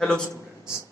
Hello students,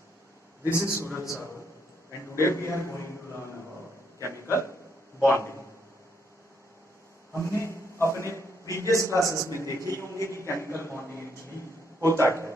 this is Suraj Sahul and today we are going to learn about chemical bonding. हमने अपने previous classes में देखे ही होंगे कि केमिकल बॉन्डिंग एक्चुअली होता क्या है,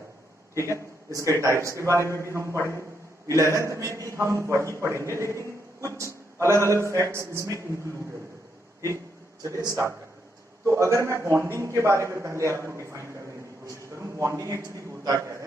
ठीक है। इसके टाइप्स के बारे में भी हम पढ़े, 11th में भी हम वही पढ़ेंगे लेकिन कुछ अलग अलग फैक्ट्स इसमें इंक्लूडेड है, ठीक। चलिए स्टार्ट करते हैं। तो अगर मैं बॉन्डिंग के बारे में पहले आपको डिफाइन करने की कोशिश करूं, बॉन्डिंग एक्चुअली होता क्या है।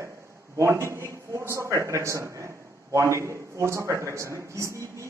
बॉन्डिंग एक फोर्स ऑफ अट्रैक्शन है। बॉन्डिंग एक फोर्स ऑफ अट्रैक्शन है, किसी भी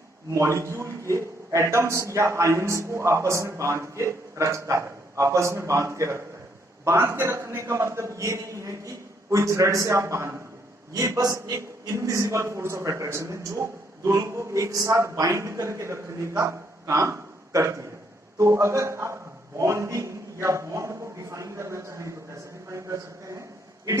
मॉलिक्यूल के एटम्स या आयंस को आपस में बांध के रखता है, आपस में बांध के रखता है। बांध के रखने का मतलब ये नहीं है कि कोई थ्रेड से आप बांध दिए, ये बस एक इनविजिबल फोर्स ऑफ अट्रैक्शन है जो दोनों को एक साथ बाइंड करके रखने का काम करती है। तो अगर आप बॉन्डिंग या बॉन्ड को डिफाइन करना चाहें तो कैसे डिफाइन कर सकते हैं। It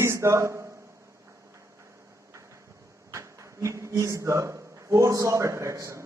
is the force of attraction.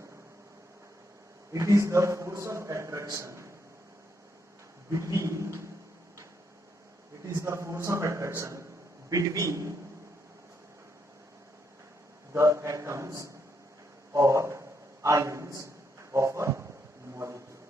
It is the force of attraction between. It is the force of attraction between the atoms or ions of a molecule.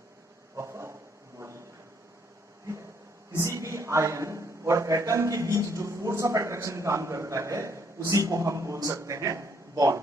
किसी भी आयन और एटम के बीच जो फोर्स ऑफ अट्रैक्शन काम करता है उसी को हम बोल सकते हैं बॉन्ड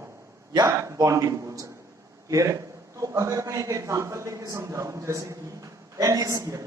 या बॉन्डिंग बोल सकते हैं। क्लियर है। तो अगर मैं एक एग्जांपल लेके समझाऊं, जैसे कि NaCl,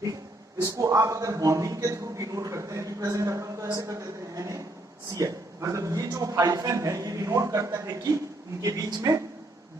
ठीक है, इसको आप अगर बॉन्डिंग के थ्रू डिनोट करते हैं, रिप्रेजेंट अपन तो ऐसे कर देते हैं NaCl, मतलब ये जो हाइफन है ये डिनोट करता है कि इनके बीच में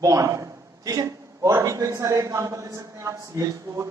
बॉन्ड है, ठीक है। और भी कई सारे एग्जांपल ले सकते हैं आप, CH4,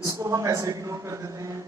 इसको हम ऐसे डिनोट कर देते हैं।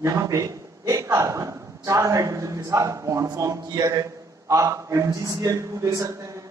यहाँ पे एक कार्बन 4 हाइड्रोजन के साथ बॉन्ड फॉर्म किया है, आप MgCl2 दे सकते हैं,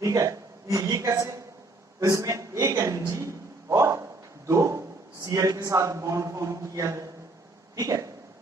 ठीक है। ये कैसे, इसमें एक Mg और 2 Cl के साथ बॉन्ड फॉर्म किया है, ठीक है।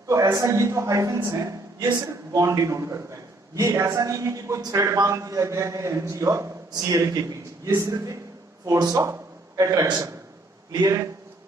तो ऐसा ये जो हाइफन्स हैं ये सिर्फ बॉन्ड डिनोट करते हैं, ये ऐसा नहीं है कि कोई थ्रेड बांध दिया गया है Mg और Cl के बीच, ये सिर्फ एक फोर्स ऑफ अट्रैक्शन है। क्लियर है।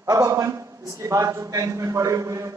अब अपन इसके बाद जो 10th में पढ़े हुए हैं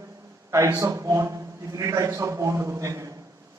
टाइप्स ऑफ बॉन्ड, कितने टाइप्स ऑफ बॉन्ड होते हैं,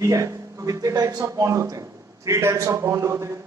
ठीक है। तो कितने टाइप्स ऑफ बॉन्ड होते हैं, 3 टाइप्स ऑफ बॉन्ड होते हैं।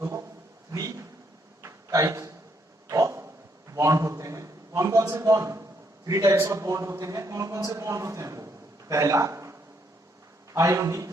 तो 3 टाइप्स ऑफ बॉन्ड होते हैं। कौन कौन से बॉन्ड, 3 टाइप्स ऑफ बॉन्ड होते हैं। कौन कौन से बॉन्ड होते हैं वो, पहला आयोनिक,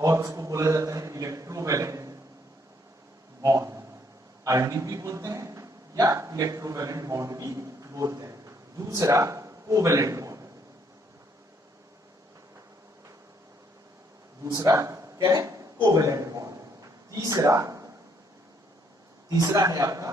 और उसको बोला जाता है इलेक्ट्रोवैलेंट बॉन्ड, आयोनिक भी बोलते हैं या इलेक्ट्रोवैलेंट बॉन्ड भी बोलते हैं। दूसरा कोवैलेंट बॉन्ड, दूसरा क्या है, कोवैलेंट बॉन्ड। तीसरा है आपका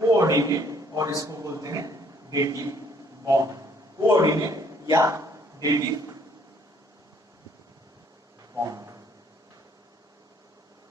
कोऑर्डिनेट, और इसको बोलते हैं डेटिव बॉन्ड, कोऑर्डिनेट या डेटिव बॉन्ड,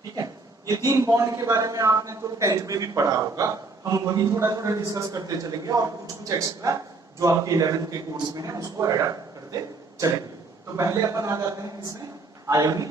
ठीक है। ये 3 बॉन्ड के बारे में आपने तो 10th में भी पढ़ा होगा, हम वही थोड़ा थोड़ा डिस्कस करते चलेंगे और कुछ एक्स्ट्रा जो आपके 11th के कोर्स में है उसको अडॉप्ट करते चलेंगे। तो पहले अपन आ जाते हैं इसमें आयोनिक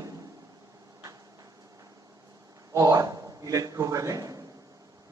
और इलेक्ट्रोवैलेंट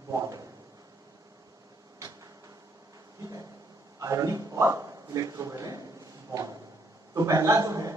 बॉन्ड, ठीक है, आयोनिक और इलेक्ट्रोवैलेंट बॉन्ड। तो पहला जो है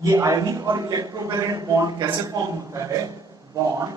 ये आयोनिक और इलेक्ट्रोवैलेंट बॉन्ड कैसे फॉर्म होता है। Bond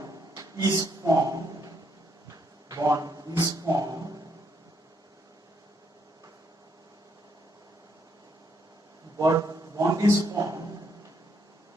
is form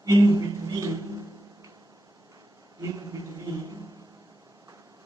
in between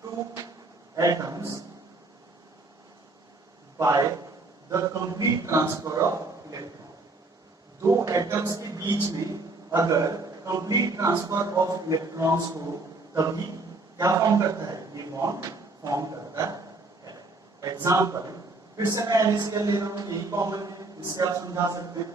2 atoms by the complete transfer of electron। 2 atoms के बीच में अगर कंप्लीट ट्रांसफर ऑफ इलेक्ट्रॉन्स हो तभी क्या फॉर्म करता है, ये बॉन्ड फॉर्म करता है। एग्जांपल फिर से मैं NaCl ले रहा हूं, यही कॉमन है, इससे आप समझा सकते हैं।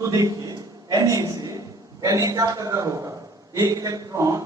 तो देखिए Na से Na क्या कर रहा होगा, एक इलेक्ट्रॉन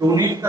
डोनेट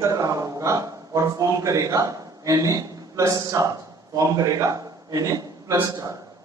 कर रहा होगा और फॉर्म करेगा Na प्लस चार्ज,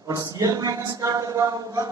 और Cl माइनस क्या कर रहा होगा,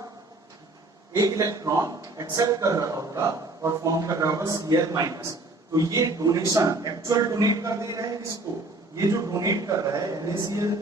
एक इलेक्ट्रॉन एक्सेप्ट कर रहा होगा और फॉर्म कर रहा होगा Cl माइनस। तो ये डोनेशन एक्चुअल डोनेट कर दे रहा है किसको, ये जो डोनेट कर रहा है NaCl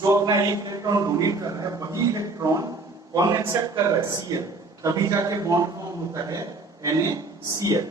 जो अपना एक इलेक्ट्रॉन डोनेट कर रहा है वही इलेक्ट्रॉन कौन एक्सेप्ट कर रहा है, Cl, तभी जाके बॉन्ड फॉर्म होता है NaCl,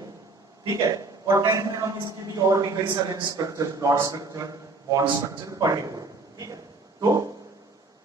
ठीक है। और 10th में हम इसके भी और भी कई सारे structure, dot structure, bond structure पढ़े हुए हैं, ठीक है। तो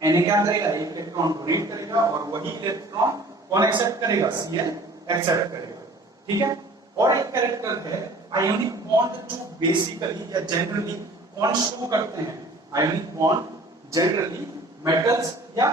Na क्या करेगा, एक इलेक्ट्रॉन डोनेट करेगा और वही इलेक्ट्रॉन कौन एक्सेप्ट करेगा, Cl एक्सेप्ट करेगा, ठीक है। और एक कैरेक्टर है आयोनिक बॉन्ड, जो बेसिकली या जनरली कौन शो करते हैं, आयोनिक बॉन्ड जनरली मेटल्स या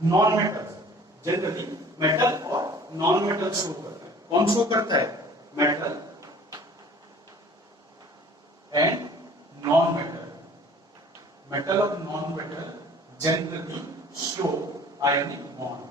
नॉन मेटल्स, जनरली मेटल और नॉन मेटल शो करता है। कौन शो करता है, metal and non metal, metal और non metal generally show ionic bond.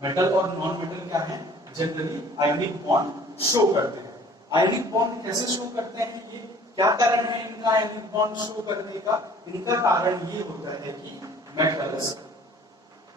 Metal और नॉन मेटल क्या है, जनरली आयोनिक बॉन्ड शो करते हैं। आयोनिक बॉन्ड कैसे शो करते हैं, ये क्या कारण है इनका आयोनिक बॉन्ड शो करने का, इनका कारण ये होता है कि मेटल्स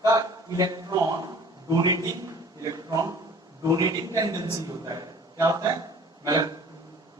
का इलेक्ट्रॉन डोनेटिंग टेंडेंसी होता है। क्या होता है,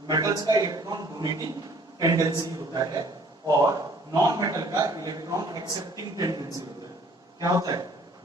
मेटल्स का इलेक्ट्रॉन डोनेटिंग टेंडेंसी होता है और नॉन मेटल का इलेक्ट्रॉन एक्सेप्टिंग टेंडेंसी होता है। क्या होता है,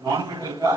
नॉन मेटल का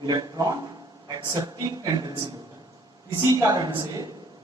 इलेक्ट्रॉन एक्सेप्टिंग टेंडेंसी होता है। इसी कारण से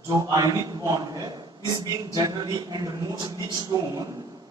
जो आयोनिक बॉन्ड है is being generally and mostly shown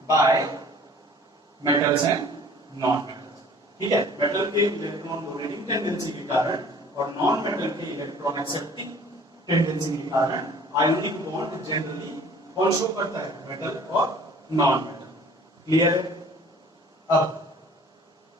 by metals and non metals, ठीक है। मेटल के इलेक्ट्रॉन डोनेटिंग टेंडेंसी के कारण और नॉन मेटल के इलेक्ट्रॉन एक्सेप्टिंग टेंडेंसी के कारण आयोनिक बॉन्ड जनरली कौन शो करता है, मेटल और नॉन मेटल। क्लियर है।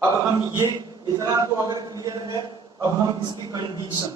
अब हम ये इतना तो अगर क्लियर है, अब हम इसकी कंडीशन,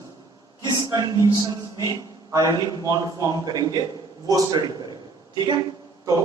किस कंडीशन में आयोनिक बॉन्ड फॉर्म करेंगे वो स्टडी करेंगे, ठीक है। तो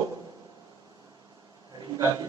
निकालिए,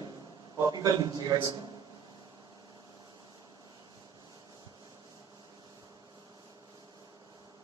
कॉपी कर लीजिएगा इसको।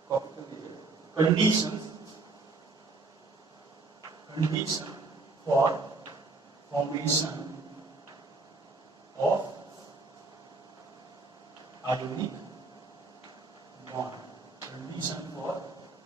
कॉपी कर लीजिए, condition for formation of ionic bond, condition for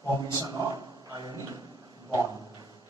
formation of ionic bond।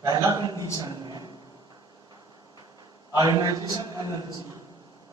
पहला कंडीशन है ionization energy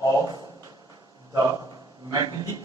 of the metallic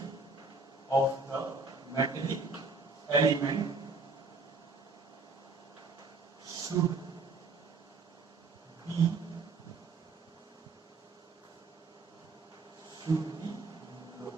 element should be low,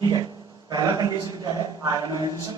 ठीक है। पहला कंडीशन क्या है, ionization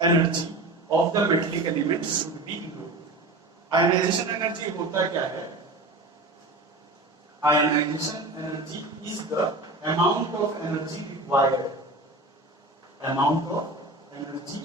energy of the metallic element should be low. Ionization energy होता क्या है, ionization energy is the amount of energy required, amount of energy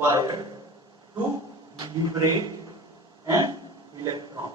required to liberate an electron,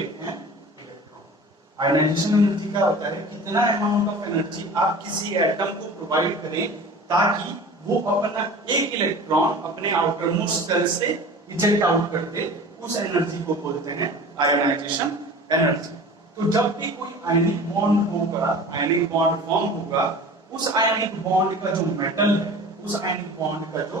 ionization energy क्या होता है, कितना अमाउंट ऑफ एनर्जी आप किसी atom को प्रोवाइड करें ताकि वो अपना एक इलेक्ट्रॉन अपने आउटर मोस्ट सेल से इजेक्ट आउट कर दे, उस एनर्जी को बोलते हैं आयोनाइजेशन एनर्जी। तो जब भी कोई आयनिक बॉन्ड होगा, आयनिक बॉन्ड फॉर्म होगा, उस आयनिक बॉन्ड का जो मेटल है, उस आयनिक बॉन्ड का जो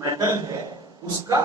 मेटल है उसका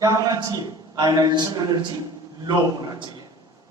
क्या होना चाहिए, आयोनाइजेशन एनर्जी लो होना चाहिए।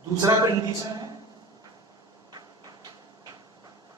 दूसरा कंडीशन है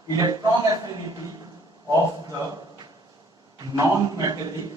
electron affinity of the non metallic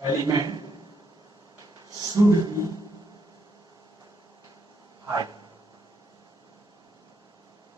element should B high.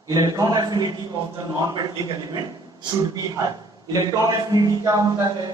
Electron affinity of the non metallic element should B high. Electron affinity क्या होता है,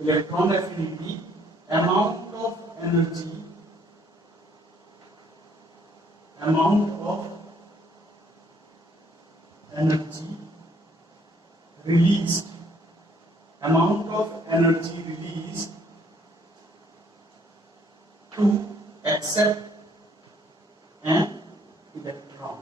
electron affinity amount of energy, released, amount of energy released to accept an electron।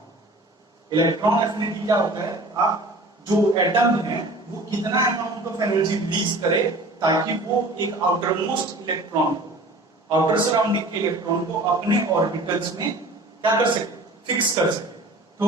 Electron affinity क्या होता है, आप जो atom है वो कितना अमाउंट ऑफ एनर्जी रिलीज करे ताकि वो एक आउटर मोस्ट इलेक्ट्रॉन को आउटर सराउंडिंग के इलेक्ट्रॉन को अपने ऑर्बिटल्स में क्या कर सके, फिक्स कर सके, तो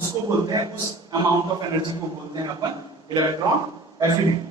उसको बोलते हैं, उस अमाउंट ऑफ एनर्जी को बोलते हैं अपन electron affinity.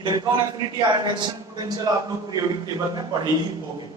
Electron affinity ionization potential आप लोग पीरियोडिक टेबल में पढ़े ही होंगे,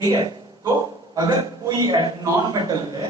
ठीक है। तो अगर कोई नॉन मेटल है,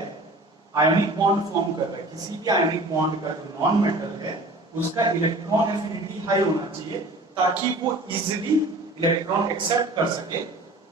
आयनिक बॉन्ड फॉर्म कर रहा है, किसी भी आयनिक बॉन्ड का जो नॉन मेटल है उसका इलेक्ट्रॉन एफिनिटी हाई होना चाहिए ताकि वो इजीली इलेक्ट्रॉन एक्सेप्ट कर सके,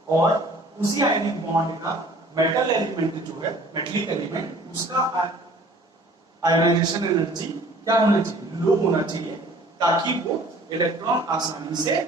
और उसी आयनिक बॉन्ड का मेटल एलिमेंट जो है, मेटलिक एलिमेंट, उसका आयोनाइजेशन एनर्जी क्या होना चाहिए, लो होना चाहिए, ताकि वो इलेक्ट्रॉन आसानी से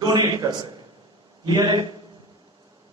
डोनेट कर सके। क्लियर है?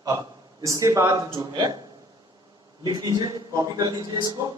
अब इसके बाद जो है लिख लीजिए, कॉपी कर लीजिए इसको।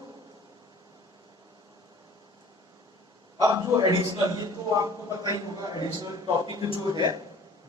अब जो एडिशनल, ये तो आपको पता ही होगा, एडिशनल टॉपिक जो है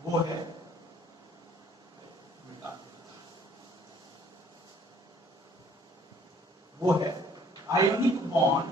वो है ionic bond,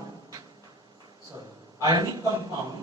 sorry, ionic compound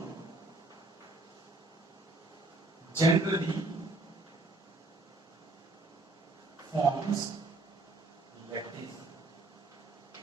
generally forms lattice.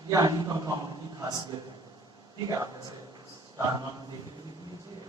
ये आयोनिक कंपाउंड की खासियत है, ठीक है। आप ऐसे स्टार मार्क देख लीजिए।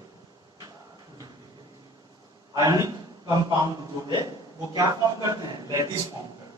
आयोनिक कंपाउंड जो है वो क्या फॉर्म करते हैं, लैटिस फॉर्म करते हैं।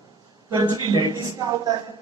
तो एक्चुअली लैटिस क्या होता है,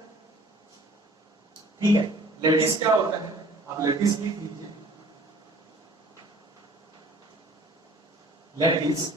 ठीक है, लैटिस क्या होता है, आप लैटिस लिख लीजिए। लैटिस,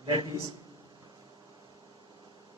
लैटिस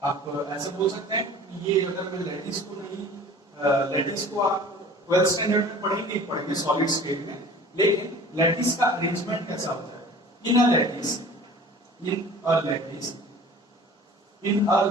आप ऐसे बोल सकते हैं, ये अगर मैं लैटिस को नहीं, लैटिस को आप 12th स्टैंडर्ड में पढ़ेंगे सॉलिड स्टेट में, लेकिन लैटिस का अरेंजमेंट कैसा होता है, in a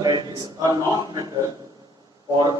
lattice, a non metal और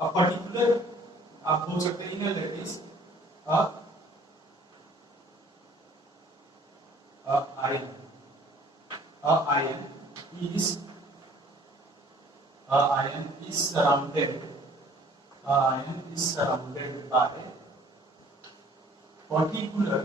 अ पर्टिकुलर, आप बोल सकते हैं in a lattice ion is surrounded by particular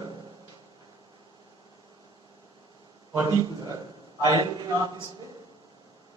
ion के नाम इस पे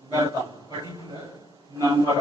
करता हूं, particular number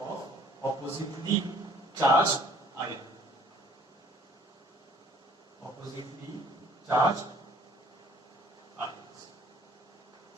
of oppositely charged ion,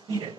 ठीक है।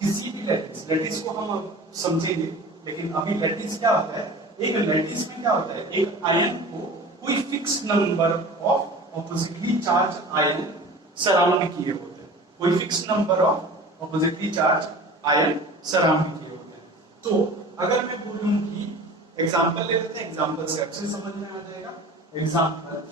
किसी भी लैटिस को हम अब समझेंगे, लेकिन अभी लैटिस क्या होता है, एक लैटिस में क्या होता है, एक आयन को कोई fix number of oppositely charge ion surround किए होते हैं, कोई fix number of oppositely charge ion surround किए होते हैं। तो अगर मैं बोलूं कि एग्जांपल ले लेते हैं, एग्जांपल से अच्छे समझ में आ जाएगा। एग्जांपल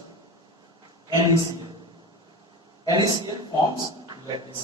NaCl forms lattice,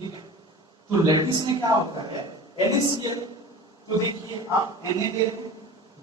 ठीक है। तो लैटिस में क्या होता है, NaCl, तो देखिए आप Na ले लो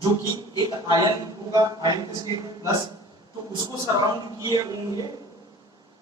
जो कि एक आयन होगा, आयन के स्टेट में प्लस, तो उसको सराउंड किए होंगे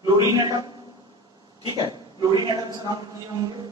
क्लोरीन एटम, ठीक है, क्लोरीन एटम सराउंड किए होंगे।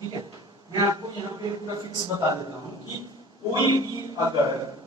ठीक है, मैं आपको यहाँ पे पूरा फिक्स बता देता हूं कि कोई भी अगर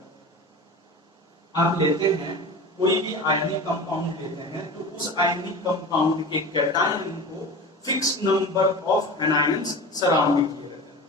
आप लेते हैं, कोई भी आयनिक कंपाउंड लेते हैं, तो उस आयनिक कंपाउंड के कैटायन को fix number of anions surround किए रहते हैं,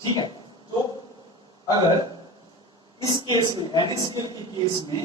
ठीक है। तो अगर इस केस में NaCl के केस में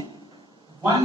1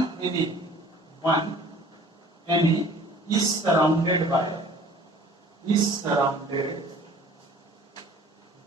Na is surrounded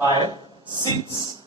by 6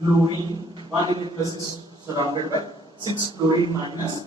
chlorine, 1 Na plus is surrounded by 6 chlorine minus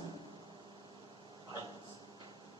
ions,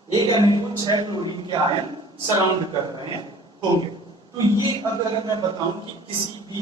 एक अणु को 6 क्लोरीन के आयन सराउंड कर रहे हैं होंगे। तो ये अगर मैं बताऊं कि किसी भी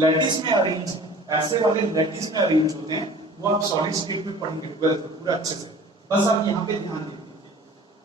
लैटिस में अरेंज, ऐसे वाले लैटिस में अरेंज होते हैं, वो आप सॉलिड स्टेट में पढ़ेंगे 12th में पूरा अच्छे से। बस आप यहाँ पे ध्यान दे दीजिए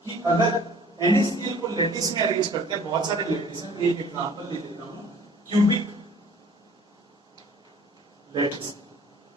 कि अगर NaCl को लैटिस में अरेंज करते हैं, बहुत सारे लैटिस हैं, एक एग्जांपल ले लेता हूं, क्यूबिक लैटिस,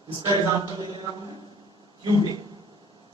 इसका एग्जांपल ले रहा हूं मैं, क्यूबिक।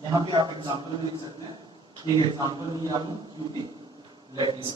यहां पे आप एग्जांपल में लिख सकते हैं, एक एग्जांपल लिया हूं क्यूबिक लैटिस,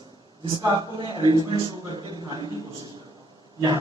जिसका आपको मैं अरेंजमेंट शो करके दिखाने की कोशिश कर रहा हूं यहां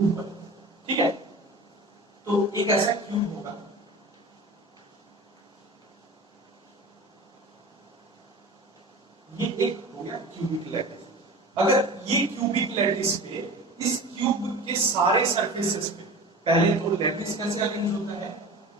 ऊपर। ठीक है, तो एक ऐसा क्यूब होगा, ये एक हो गया क्यूबिक लैटिस। अगर ये क्यूबिक लैटिस पे इस क्यूब के सारे सरफेसेस पे पहले तो लैटिस कैसे अरेंज होता है,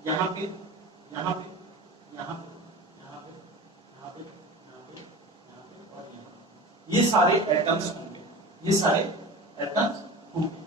यहाँ पे यहाँ पे यहाँ पे यहाँ पे यहाँ पे यहाँ पे यहाँ पे और यहाँ पे, ये सारे एटम्स होंगे, ये सारे एटम्स होंगे।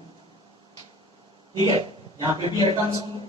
ठीक है, यहाँ पे भी एटम्स होंगे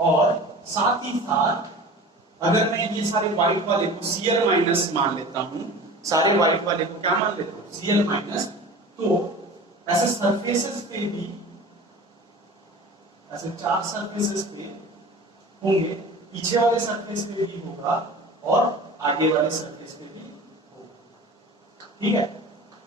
और साथ ही साथ अगर मैं ये सारे व्हाइट वाले को Cl माइनस मान लेता हूं, सारे व्हाइट वाले को क्या मान लेता हूं Cl माइनस, तो ऐसे सरफेसेस पे भी, ऐसे 4 सरफेसेस पे होंगे, पीछे वाले सरफेस पे भी होगा और आगे वाले सरफेस पे भी होगा। ठीक है,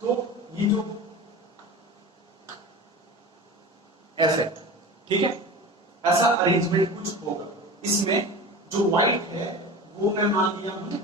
तो ये जो ऐसे, ठीक है, ऐसा अरेंजमेंट कुछ होगा। इसमें जो व्हाइट है वो मैं मान लिया हूं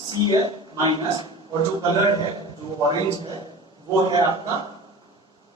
Cl माइनस, और जो कलर है, जो ऑरेंज है, वो है आपका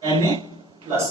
Na प्लस,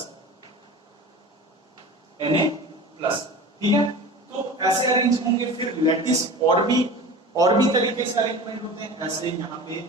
Na प्लस। ठीक है, तो ऐसे अरेंज होंगे। फिर लैटिस और भी तरीके से अरेंजमेंट होते हैं। ऐसे यहाँ पे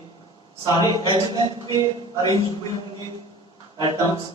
सारे एज लेंथ पे अरेंज हुए होंगे एटम्स।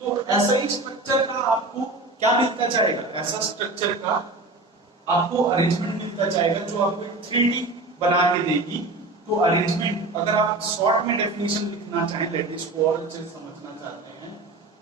तो ऐसा ही स्ट्रक्चर का आपको क्या मिलता जाएगा, ऐसा स्ट्रक्चर का आपको अरेंजमेंट मिलता जाएगा जो आपको एक 3D बना के देगी। तो अरेंजमेंट, अगर आप शॉर्ट में डेफिनेशन लिखना चाहें लैटिस को और अच्छे से समझना चाहते हैं,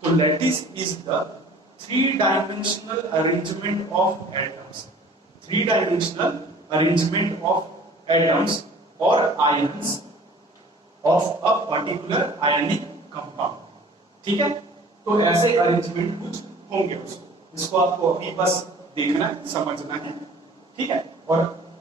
तो lattice is the 3-dimensional arrangement of atoms, 3-dimensional arrangement of atoms or ions of a particular ionic compound। ठीक है, तो ऐसे अरेंजमेंट कुछ होंगे इसको आपको अभी बस देखना है, समझना है। ठीक है, और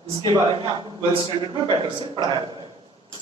इसके बारे में आपको 12th स्टैंडर्ड में बेटर से पढ़ाया जाएगा।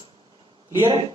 क्लियर है?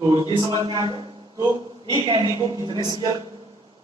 तो ये समझ में आ गया। तो एक Na को कितने Cl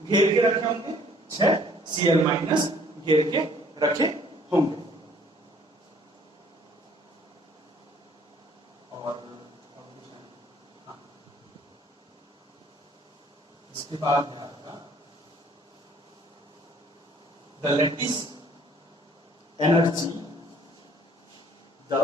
घेर के रखे होंगे, 6 Cl माइनस घेर के रखे होंगे। और हाँ, इसके बाद है आपका the lattice energy, the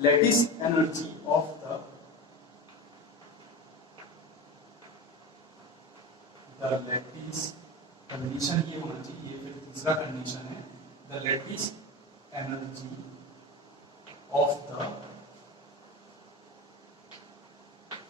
lattice energy of the lattice condition, ये होना चाहिए। फिर तीसरा कंडीशन है the lattice energy of the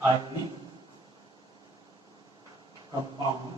ionic compound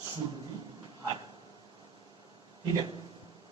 should be high. ठीक है,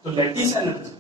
तो लैटिस एनर्जी,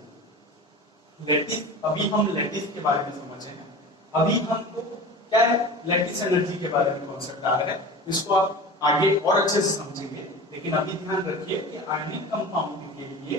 लैटिस, अभी हम लैटिस के बारे में समझे हैं। अभी हमको क्या है, लैटिस एनर्जी के बारे में कॉन्सेप्ट आ रहा है, इसको आप आगे और अच्छे से समझेंगे। लेकिन अभी ध्यान रखिए कि आयनिक कंपाउंड के लिए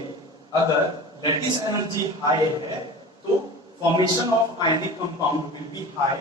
अगर लैटिस एनर्जी हाई है तो formation of ionic compound will be high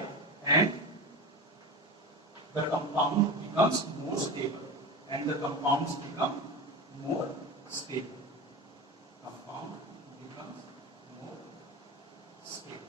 and the compound becomes more stable, and the compounds become more stable, compound becomes more stable.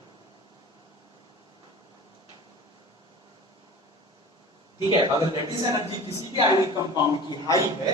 ठीक है, अगर लैटिस एनर्जी किसी भी आयनिक कंपाउंड की हाई है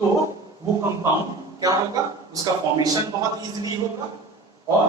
तो वो कंपाउंड क्या होगा, उसका फॉर्मेशन बहुत इजीली होगा और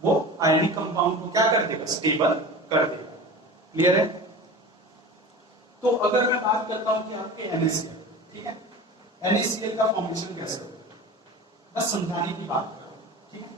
वो आयनिक कंपाउंड को क्या कर देगा, स्टेबल कर देगा। क्लियर है? तो अगर मैं बात करता हूं कि आपके NaCl, ठीक है, NaCl का फॉर्मेशन कैसे होता है, बस समझाने की बात कर रहा हूं। ठीक है,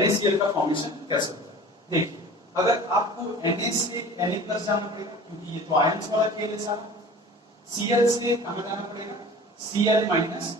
NaCl का फॉर्मेशन कैसे होता है, देखिए, अगर आपको Na से Na+ जाना पड़ेगा क्योंकि ये तो आयंस वाला खेल है सारा। Cl से कहां जाना पड़ेगा, Cl माइनस।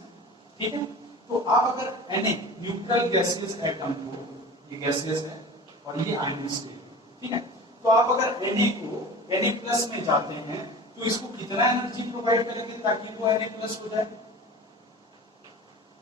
ठीक है, तो आप अगर Na न्यूट्रल गैसियस एटम को, ये गैसियस है और ये आयन स्टेट, ठीक है, तो आप अगर Na को Na+ में जाते हैं तो इसको कितना एनर्जी प्रोवाइड करेंगे ताकि वो Na+ हो जाए,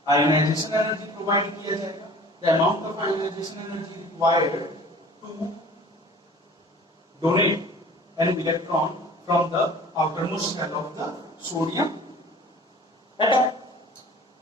आयोनाइजेशन एनर्जी प्रोवाइड किया जाएगा। The amount of ionization energy required to donate an electron from the outermost shell of the sodium atom।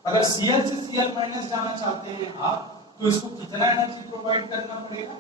अगर Cl से Cl- जाना चाहते हैं आप तो इसको कितना एनर्जी प्रोवाइड करना पड़ेगा,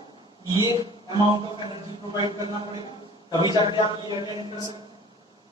ये अमाउंट ऑफ एनर्जी प्रोवाइड करना पड़ेगा, तभी जाके आप ये अटेंड कर सकते हैं।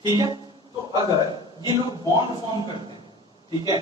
ठीक है, तो अगर ये लोग बॉन्ड फॉर्म करते हैं, ठीक है,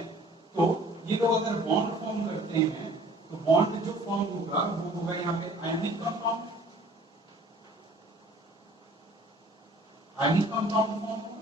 तो ये लोग अगर बॉन्ड फॉर्म करते हैं तो बॉन्ड जो फॉर्म होगा वो होगा यहाँ पे आयनिक कंपाउंड, आयनिक कंपाउंड फॉर्म होगा,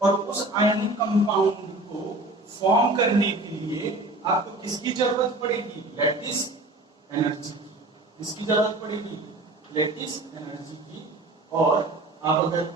और उस आयनिक कंपाउंड को फॉर्म करने के लिए आपको किसकी जरूरत पड़ेगी, लैटिस एनर्जी की, किसकी जरूरत पड़ेगी, लैटिस एनर्जी की। और आप अगर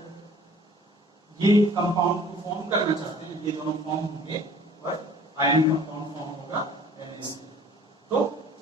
ये कंपाउंड को फॉर्म करना चाहते हैं, ये दोनों फॉर्म होंगे और आयनिक कंपाउंड फॉर्म होगा NaCl। तो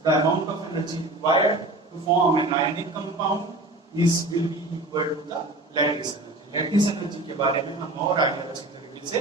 the amount of energy required to form an ionic compound is will be equal to the lattice energy. Lattice energy के बारे में हम और आगे अच्छे तरीके से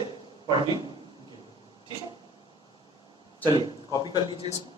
पढ़ेंगे, ठीक है। चलिए कॉपी कर लीजिए इसको।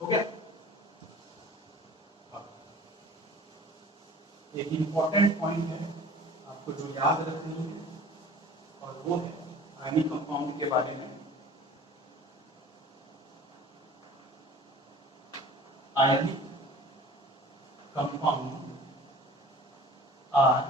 ओके, एक इंपॉर्टेंट पॉइंट है आपको जो याद रखनी है, और वो है आयनिक कंपाउंड के बारे में। Ionic compound are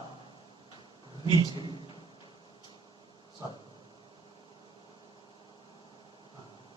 rigid,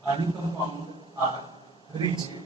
ionic compound are rigid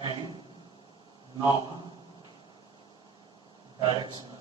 and non-directional.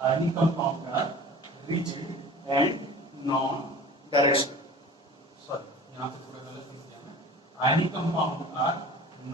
Ionic compound are rigid and non-directional. Sorry, यहाँ पे थोड़ा गलत लिख दिया मैं। Ionic compound are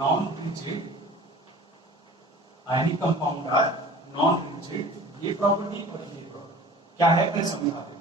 non-rigid. Ionic compound are non-rigid. ये प्रॉपर्टी और ये प्रॉपर्टी क्या है मैं समझा देता हूँ।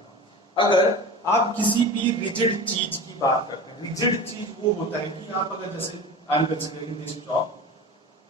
अगर आप किसी भी रिजिड चीज की बात करते हैं, रिजिड चीज वो होता है कि आप अगर जैसे I am considering this chalk,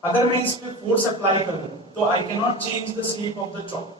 अगर मैं इस पे फोर्स अप्लाई कर दूं तो I can not change the shape of the chalk,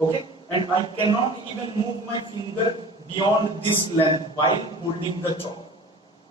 okay, and I can not even move my finger beyond this length while holding the chalk.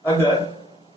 अगर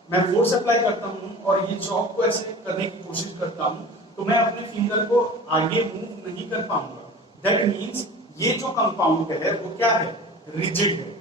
मैं force apply करता हूं और ये चॉक को ऐसे करने की कोशिश करता हूं तो मैं अपने फिंगर को आगे मूव नहीं कर पाऊंगा। दैट मीन्स ये जो कंपाउंड है वो क्या है, रिजिड है,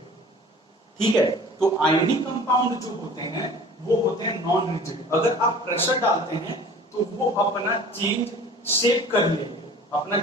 ठीक है। तो आयनिक कंपाउंड जो होते हैं वो होते हैं नॉन रिजिड। अगर आप प्रेशर डालते हैं तो वो अपना चेंज शेप कर लेंगे, अपना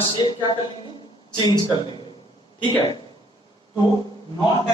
शेप क्या कर लेंगे, चेंज कर लेंगे, ठीक है। तो नॉन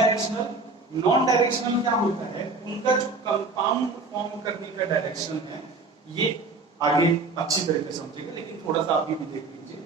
डायरेक्शनल क्या होता है, उनका जो कंपाउंड फॉर्म करने का डायरेक्शन है, ये आगे अच्छी तरीके से समझेंगे, लेकिन थोड़ा सा अभी भी देख लीजिए।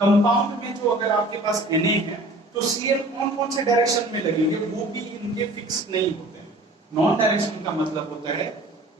कंपाउंड में जो अगर आपके पास Na है तो Cl कौन कौन से डायरेक्शन में लगेंगे वो भी इनके फिक्स नहीं होते हैं। नॉन डायरेक्शन का मतलब होता है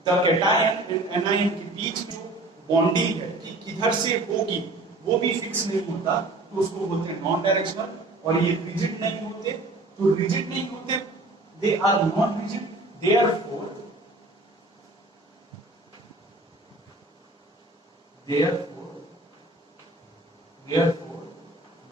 द कैटायन एंड एनायन के बीच जो बॉन्डिंग है कि किधर से होगी वो भी फिक्स नहीं होता, तो उसको बोलते हैं नॉन डायरेक्शनल। और ये रिजिड नहीं होते, तो रिजिड नहीं होते, they are non rigid, therefore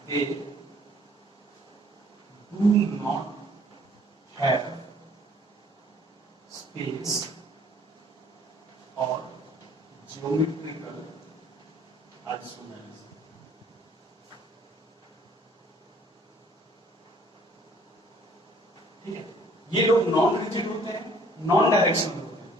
they do not have space or geometrical isomerism. ठीक है, ये लोग नॉन रिजिड होते हैं, नॉन डायरेक्शनल होते हैं।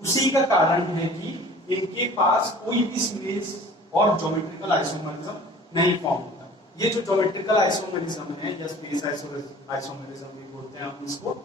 उसी का कारण है कि इनके पास कोई भी स्पेस और ज्योमेट्रिकल आइसोमेरिज्म नहीं फॉर्म होता। ये जो ज्योमेट्रिकल आइसोमेरिज्म है या स्पेस आइसोमेरिज्म भी बोलते हैं हम इसको,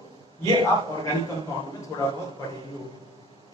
ये आप ऑर्गेनिक कंपाउंड में थोड़ा बहुत पढ़े ही हो,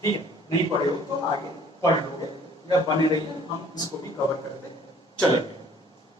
ठीक है। नहीं पढ़े हो तो आगे पढ़ लोगे या बने रहिए, हम इसको भी कवर करते चलेंगे,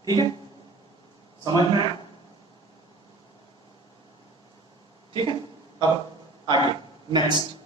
ठीक है। समझ में आया, ठीक है। अब आगे नेक्स्ट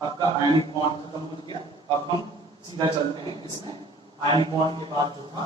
आपका आयनिक बॉन्ड खत्म हो गया। अब हम सीधा चलते हैं इसमें। आयनिक बॉन्ड के बाद जो था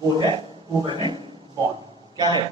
वो है कोवेलेंट बॉन्ड। क्या है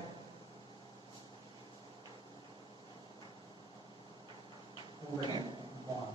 कोवेलेंट बॉन्ड?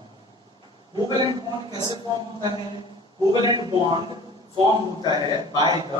कोवेलेंट बॉन्ड कैसे फॉर्म होता है? कोवेलेंट बॉन्ड फॉर्म होता है bye the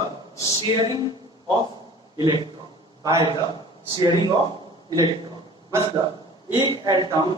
sharing of electron, bye the sharing of electron. मतलब एक एटम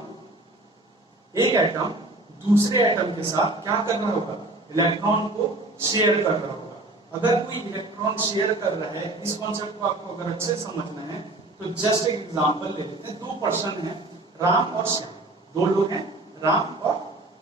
दूसरे एटम के साथ क्या कर रहा होगा, इलेक्ट्रॉन को शेयर कर रहा होगा। अगर कोई इलेक्ट्रॉन शेयर कर रहा है, इस कॉन्सेप्ट को आपको अगर अच्छे से समझना है तो जस्ट एक एग्जांपल ले लेते हैं। 2 पर्सन हैं, राम और श्याम, 2 लोग हैं, राम और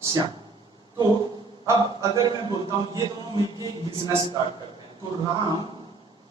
श्याम। तो अब अगर मैं बोलता हूं ये दोनों मिलके बिजनेस स्टार्ट करते हैं, तो राम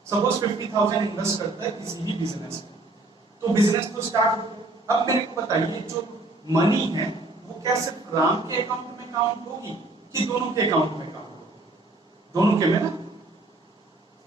सपोज 50,000 इन्वेस्ट करता है किसी भी बिजनेस में, तो बिजनेस तो स्टार्ट हो गया। अब मेरे को बताइए जो मनी है वो क्या सिर्फ राम के अकाउंट में काउंट होगी कि दोनों के अकाउंट में काउंट होगी? दोनों के में ना।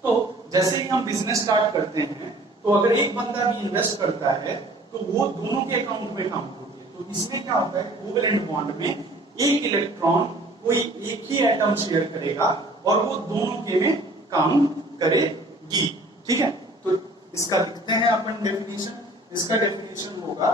तो जैसे ही हम बिजनेस स्टार्ट करते हैं तो अगर एक बंदा भी इन्वेस्ट करता है तो वो दोनों के अकाउंट में काउंट होगी। तो इसमें क्या होता है, कोवेलेंट बॉन्ड में एक इलेक्ट्रॉन कोई एक ही एटम शेयर करेगा और वो दोनों के में काउंट करेगी। ठीक है, तो इसका लिखते हैं अपन डेफिनेशन। इसका डेफिनेशन होगा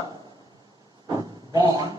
bond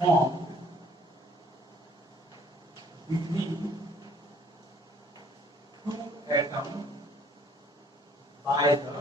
form between two atom by the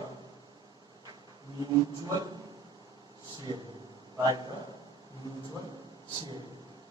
mutual sharing, by the mutual sharing।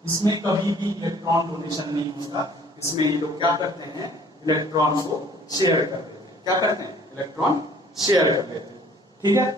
इसमें कभी भी इलेक्ट्रॉन डोनेशन नहीं होता, इसमें ये लोग क्या करते हैं, इलेक्ट्रॉन को शेयर कर देते हैं। क्या करते हैं, इलेक्ट्रॉन शेयर कर लेते हैं। ठीक है,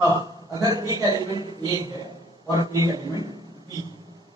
अब अगर एक एलिमेंट ए है और एक एलिमेंट बी,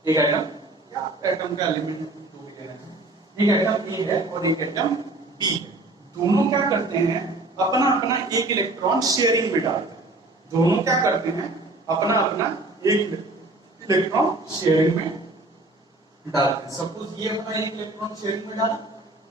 एक एटम या एटम का एलिमेंट जो भी लेना है, एक एटम ए है और एक एटम बी है, दोनों क्या करते हैं, अपना अपना एक इलेक्ट्रॉन शेयरिंग में डालते हैं। दोनों क्या करते हैं, अपना अपना एक इलेक्ट्रॉन शेयरिंग में डालते हैं। सपोज ये अपना एक इलेक्ट्रॉन शेयरिंग में डाला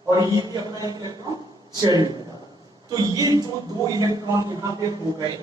और ये भी अपना एक इलेक्ट्रॉन शेयरिंग में डाला, तो ये जो 2 इलेक्ट्रॉन यहाँ पे हो गए,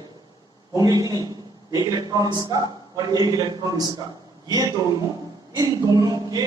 होंगे कि नहीं, एक इलेक्ट्रॉन इसका और एक इलेक्ट्रॉन इसका, ये दोनों इन दोनों के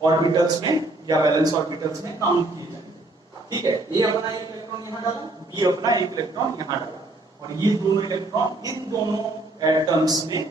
ऑर्बिटल्स में या वैलेंस ऑर्बिटल्स में काउंट किए जाएंगे। ठीक है, ए अपना एक इलेक्ट्रॉन यहाँ डाला, बी अपना एक इलेक्ट्रॉन यहाँ डाला, और ये दोनों इलेक्ट्रॉन इन दोनों एटम्स में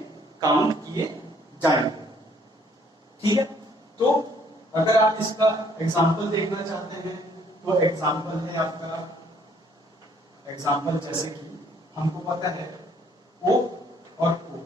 काउंट किए जाएंगे। ठीक है, तो अगर आप इसका एग्जांपल देखना चाहते हैं तो एग्जांपल है आपका, एग्जांपल जैसे कि हमको पता है O और O,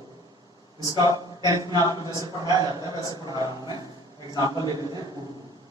इसका 10th में आपको जैसे पढ़ाया जाता है वैसे पढ़ा रहा हूं मैं। एग्जांपल ले लेते हैं O2।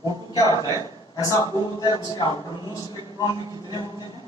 O2 क्या होता है, ऐसा O होता है, उसके आउटर मोस्ट इलेक्ट्रॉन में कितने होते हैं,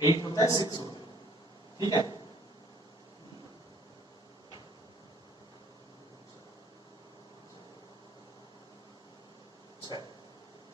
8 होता है, 6 होता है। ठीक है,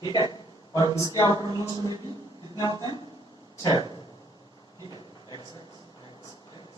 ठीक है, और इसके आउटर मोस्ट में भी कितने होते हैं, 6। ठीक है, x x x x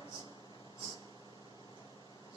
x,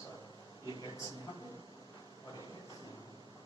sorry एक x यहाँ और एक x यहाँ,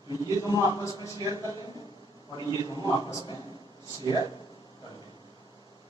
तो ये दोनों आपस में शेयर कर लेंगे और ये दोनों आपस में शेयर कर लेंगे।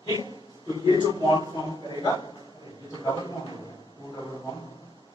ठीक है, तो ये जो बॉन्ड फॉर्म करेगा, ये तो डबल बॉन्ड होता है, वो डबल बॉन्ड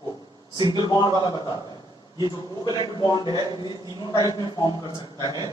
ओ सिंगल बॉन्ड वाला बताता है। ये जो कोवेलेंट बॉन्ड है ये तीनों टाइप में फॉर्म कर सकता है।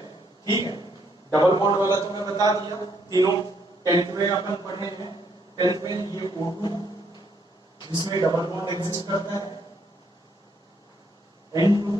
ठीक है, डबल बॉन्ड वाला तो मैं बता दिया, तीनों 10th में अपन पढ़े हैं। 10th में ये O2 जिसमें डबल बॉन्ड एग्जिस्ट करता है, N2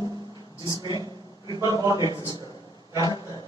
जिसमें ट्रिपल बॉन्ड एग्जिस्ट करता है। क्या करता है,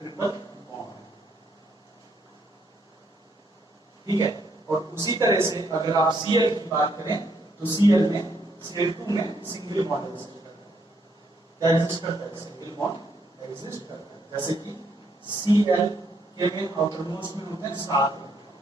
ट्रिपल बॉन्ड। ठीक है, और उसी तरह से अगर आप Cl की बात करें तो Cl में Cl2 में सिंगल बॉन्ड एग्जिस्ट करता है। क्या एग्जिस्ट करता है, सिंगल बॉन्ड एग्जिस्ट करता है। जैसे कि Cl के में आउटर मोस्ट में होते हैं 7 इलेक्ट्रॉन,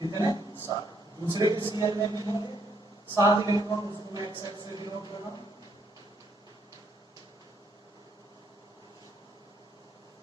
कितने, 7। दूसरे के Cl में भी होंगे 7 इलेक्ट्रॉन, उसको मैं x एक्सिस से डिनोट कर रहा हूं।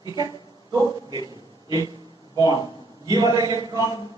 ठीक है, तो देखिए एक बॉन्ड, ये वाला इलेक्ट्रॉन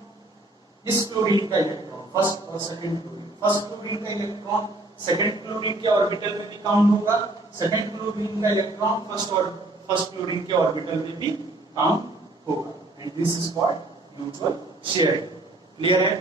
इस क्लोरीन का इलेक्ट्रॉन, फर्स्ट और सेकंड क्लोरीन, फर्स्ट क्लोरीन का इलेक्ट्रॉन सेकंड क्लोरीन के ऑर्बिटल में भी काउंट होगा, सेकंड क्लोरीन का इलेक्ट्रॉन फर्स्ट क्लोरीन के ऑर्बिटल में भी काउंट होगा, and this is called mutual sharing. Clear है,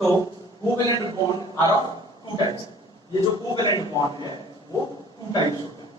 तो covalent bond are of 2 types. ये जो कोवेलेंट बॉन्ड है वो 2 टाइप्स होते हैं,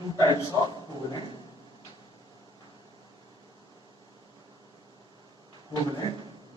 2 टाइप्स ऑफ कोवेलेंट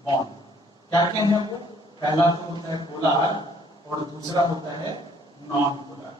बॉन्ड। क्या क्या है वो, पहला तो होता है पोलर और दूसरा होता है नॉन पोलर।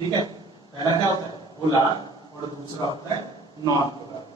ठीक है, पहला क्या होता है, पोलर, और दूसरा होता है नॉन पोलर।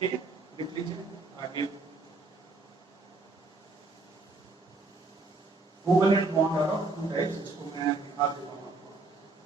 ठीक है, लिख लीजिए आगे। Covalent bond are of 2 types, इसको मैं दिखा देता हूं आपको।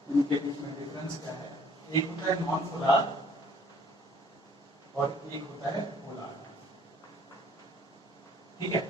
इनके बीच में डिफरेंस क्या है? एक होता है नॉन पोलर और एक होता है पोलर। ठीक है,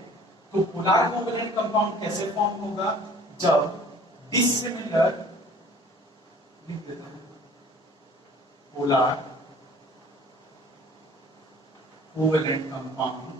तो पोलर कोवेलेंट कंपाउंड कैसे फॉर्म होगा? जब डिसिमिलर, लिख देता हूं, polar covalent compound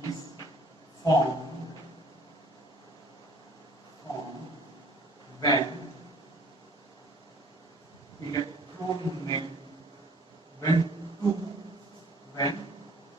is formed when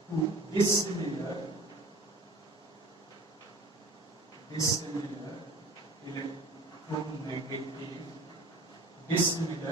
two dissimilar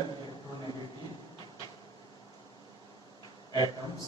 electronegative atoms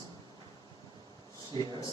shares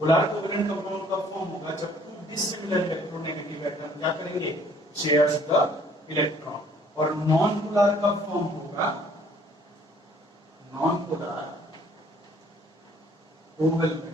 polar covalent compound कब फॉर्म होगा? जब टू डिसिमिलर इलेक्ट्रोनेगेटिव एटम क्या करेंगे? Shares the electron. और नॉन पोलर कब फॉर्म होगा? Non polar covalent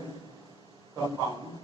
compound,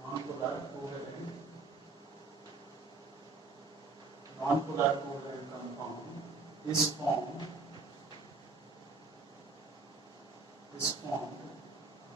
non polar covalent compound is formed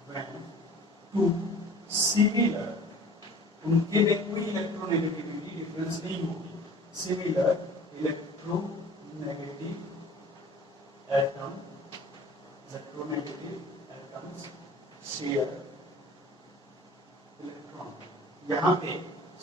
when two similar, उनके में कोई इलेक्ट्रोनेगेटिविटी डिफरेंस नहीं होगी, similar electronegative atoms share electron. यहाँ पे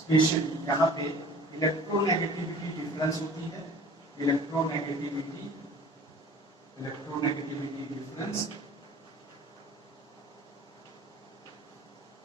स्पेशली यहाँ पे इलेक्ट्रोनेगेटिविटी डिफरेंस होती है, इलेक्ट्रोनेगेटिविटी डिफरेंस,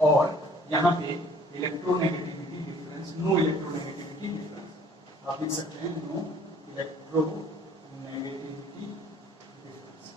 और यहाँ पे electronegativity difference, no electronegativity difference. आप लिख सकते हैं नो इलेक्ट्रोनेगेटिविटी डिफरेंस।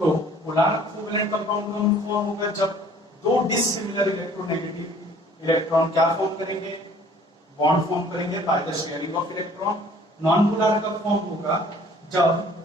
तो पोलर कोवेलेंट कंपाउंड फॉर्म होगा जब दो डिसिमिलर इलेक्ट्रोनेगेटिव इलेक्ट्रॉन क्या फॉर्म करेंगे? बॉन्ड फॉर्म करेंगे by the sharing of electron. Non polar का फॉर्म होगा जब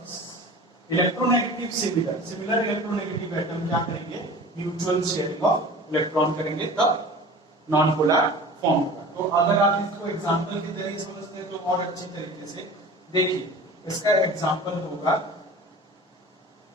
इलेक्ट्रोनेगेटिव सिमिलर इलेक्ट्रोनेगेटिव एटम क्या करेंगे? म्यूचुअल शेयरिंग ऑफ इलेक्ट्रॉन करेंगे, तब नॉन पोलर फॉर्म होगा। तो अगर आप इसको एग्जांपल के जरिए समझते हैं तो और अच्छी तरीके से देखिए, इसका एग्जांपल होगा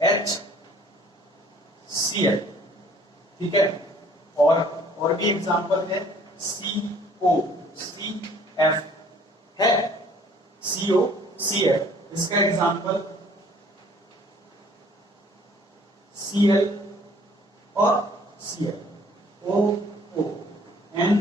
HCl, ठीक है, और भी एग्जांपल है COCF है, COCF, इसका एग्जांपल Cl और Cl, OO, N,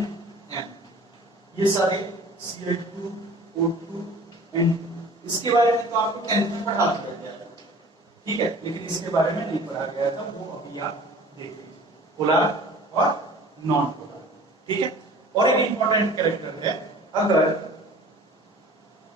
ये सारे Cl2, O2, N2। इसके बारे में तो आपको 10th में पढ़ा दिया गया था, ठीक है, लेकिन इसके बारे में नहीं पढ़ा गया था, वो अभी आप देख लीजिए, पोलर और नॉन पोलर, ठीक है। और एक इंपॉर्टेंट कैरेक्टर है, अगर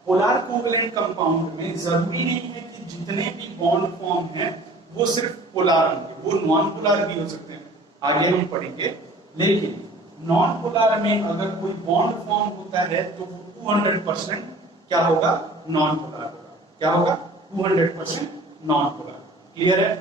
पोलर कोवेलेंट कंपाउंड में जरूरी नहीं है कि जितने भी बॉन्ड फॉर्म हैं वो सिर्फ पोलर होंगे, वो नॉन पोलर भी हो सकते हैं, आगे हम पढ़ेंगे। लेकिन नॉन पोलर में अगर कोई बॉन्ड फॉर्म होता है तो वो 200% क्या होगा? नॉन पोलर होगा। क्या होगा? 200% नॉन पोलर। क्लियर है?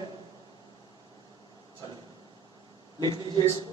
चलिए लिख लीजिए इसको।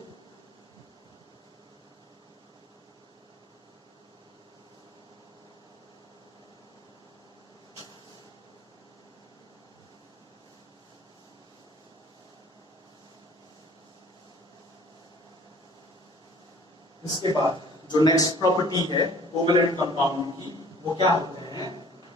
इसके बाद जो नेक्स्ट प्रॉपर्टी है कोवेलेंट कंपाउंड की, वो क्या होते हैं?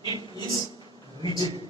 It is rigid.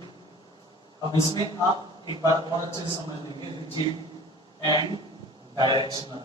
अब इसमें आप एक बार और अच्छे से समझ लेंगे, rigid and directional.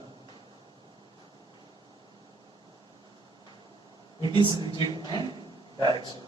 It is rigid and directional.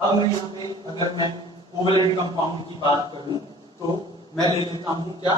अब मैं यहाँ पे अगर मैं कोवेलेंट कंपाउंड की बात करूं तो मैं ले लेता हूं क्या?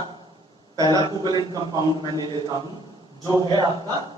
पहला कोवेलेंट कंपाउंड मैं ले लेता हूं जो है आपका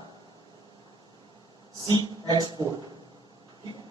CH4, ठीक है,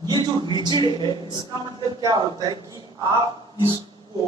ये जो रिजिड है इसका मतलब क्या होता है कि आप इसको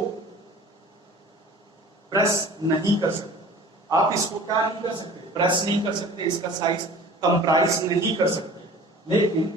प्रेस नहीं कर सकते, आप इसको क्या नहीं कर सकते? प्रेस नहीं कर सकते, इसका साइज कंप्राइज नहीं कर सकते। लेकिन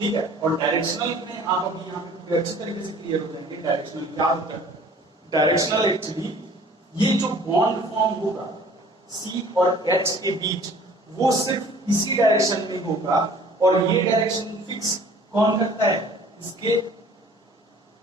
ठीक है। और डायरेक्शनल में आप अभी यहाँ पे पूरे अच्छी तरीके से क्लियर हो जाएंगे डायरेक्शनल क्या होता है। डायरेक्शनल एक्चुअली ये जो बॉन्ड फॉर्म होगा C और H के बीच वो सिर्फ इसी डायरेक्शन में होगा और ये डायरेक्शन फिक्स कौन करता है, इसके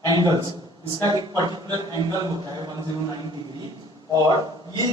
एंगल्स। इसका एक पर्टिकुलर एंगल होता है 109 डिग्री और ये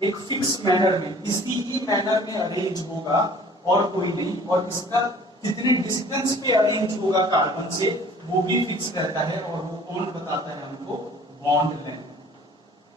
एक फिक्स मैनर में इसी ही मैनर में अरेंज होगा और कोई नहीं। और इसका कितने डिस्टेंस पे अरेंज होगा कार्बन से वो भी फिक्स रहता है और वो कौन बताता है हमको, बॉन्ड लेंथ।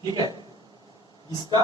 ठीक है, इसका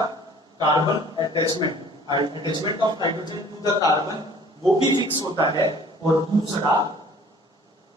carbon attachment of hydrogen to the carbon वो भी फिक्स होता है और दूसरा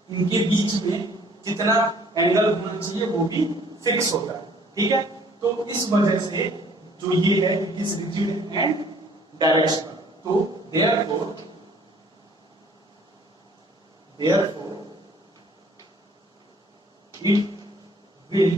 इनके बीच में कितना एंगल होना चाहिए वो भी फिक्स होता है। ठीक है, तो इस वजह से जो ये है it is rigid and directional. तो therefore it will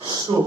show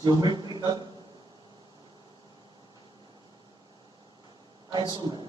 geometrical isomerism।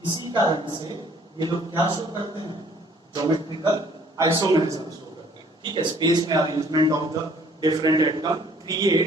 इसी कारण से ये लोग क्या शो करते हैं, ज्योमेट्रिकल आइसोमेरिज्म शो करते हैं। ठीक है, स्पेस में arrangement of the different atom create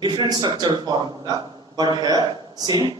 different structural formula but have same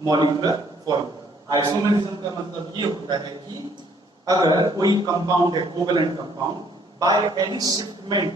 molecular formula. Isomerism का मतलब ये होता है कि अगर कोई कंपाउंड है covalent compound, by any shiftment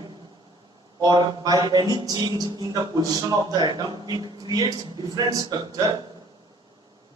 or by any change in the position of the atom it creates different structure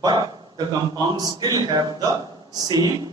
but the compounds still have the same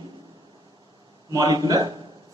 molecular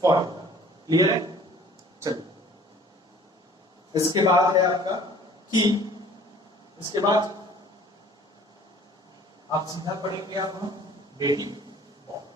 formula। Clear है? चलिए, इसके बाद है आपका कि इसके बाद आप सीधा पढ़ेंगे आप डेटिंग बॉन्ड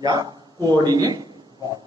या कोऑर्डिनेट बॉन्ड।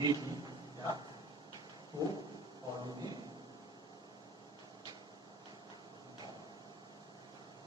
डेटिंग या कोऑर्डिनेट,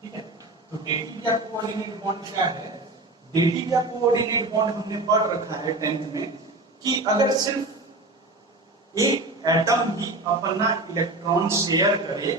ठीक है। तो डेटिंग या कोऑर्डिनेट बॉन्ड क्या है? डेटिंग या कोऑर्डिनेट बॉन्ड हमने पढ़ रखा है 10th में कि अगर सिर्फ एक एटम ही अपना इलेक्ट्रॉन शेयर करे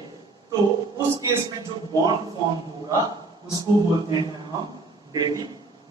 तो उस केस में जो बॉन्ड फॉर्म होगा उसको बोलते हैं हम डेटिंग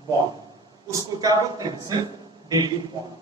बॉन्ड। उसको क्या बोलते हैं? सिर्फ डेटिंग बॉन्ड।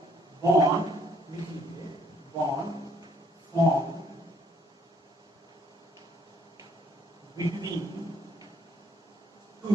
बॉन्ड लिखिए, bond form between two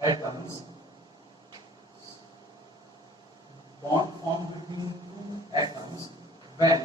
atoms, bond formed between two atoms when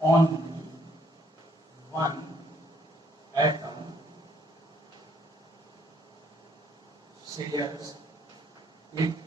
only one atom shares its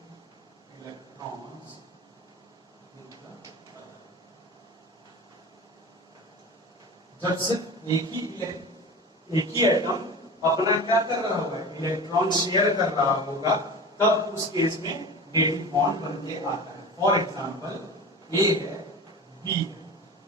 electrons with the other। जब सिर्फ एक ही एटम अपना क्या कर रहा होगा, इलेक्ट्रॉन शेयर कर रहा होगा, तब उस केस में डेटिंग बॉन्ड बन के आता है। फॉर एग्जांपल ए है, बी है,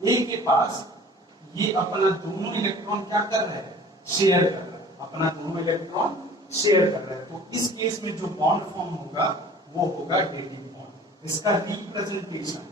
ए के पास ये अपना दोनों इलेक्ट्रॉन क्या कर रहा है, शेयर कर रहा है, अपना दोनों इलेक्ट्रॉन शेयर कर रहा है। तो इस केस में जो बॉन्ड फॉर्म होगा वो होगा डेटिंग बॉन्ड। इसका रिप्रेजेंटेशन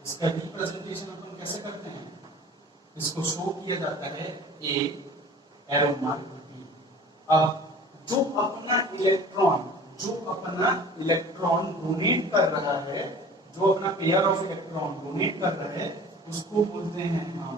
इसका रिप्रेजेंटेशन अपन कैसे करते हैं? इसको शो किया जाता है ए एरो मार्क बी। अब जो अपना इलेक्ट्रॉन डोनेट कर रहा है, जो अपना पेयर ऑफ इलेक्ट्रॉन डोनेट कर रहा है उसको बोलते हैं हम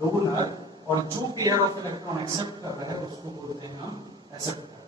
डोनर, और जो पेयर ऑफ इलेक्ट्रॉन एक्सेप्ट कर रहा है उसको बोलते हैं हम एक्सेप्टर।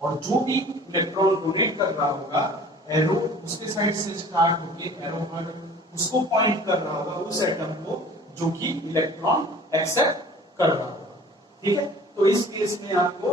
और जो भी इलेक्ट्रॉन डोनेट कर रहा होगा, एरो उसके साइड से स्टार्ट होके एरो मार्क उसको पॉइंट कर रहा होगा उस एटम को जो कि इलेक्ट्रॉन एक्सेप्ट कर रहा होगा। ठीक है, तो इस केस में आपको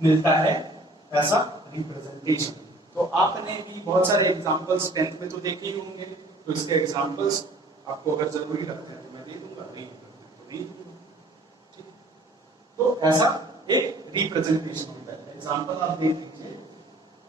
मिलता है ऐसा रिप्रेजेंटेशन। तो आपने भी बहुत सारे एग्जांपल्स 10th में तो देखे ही होंगे, तो इसके एग्जांपल्स आपको अगर जरूरी लगता है तो मैं दे दूंगा, नहीं तो नहीं दूंगा। ठीक, तो ऐसा एक रिप्रेजेंटेशन होता है। एग्जांपल आप देख लीजिए।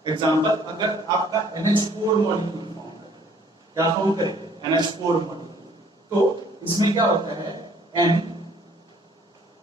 एग्जांपल, अगर आपका NH4 मॉलिक्यूल फॉर्म करे, क्या फॉर्म करे? NH4 molecule. तो इसमें क्या होता है, N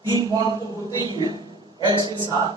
तीन बॉन्ड तो होते ही हैं H के साथ,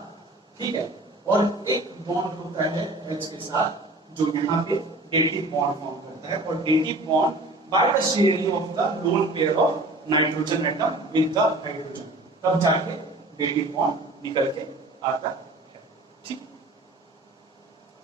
ठीक है, और एक बॉन्ड होता है H के साथ जो यहाँ पे डेटिव बॉन्ड फॉर्म करता है, और dative bond by the sharing of the lone pair of nitrogen atom with the hydrogen, तब जाके डेटिव बॉन्ड निकल के आता है। ठीक,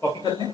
कॉपी कर लें।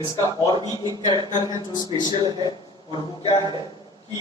इसका और भी एक कैरेक्टर है जो स्पेशल है, और वो क्या है कि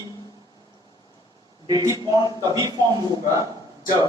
डेटिव बॉन्ड तभी फॉर्म होगा जब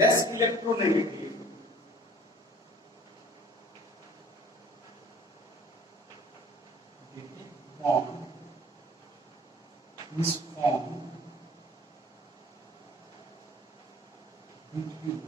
less electronegative bond is formed between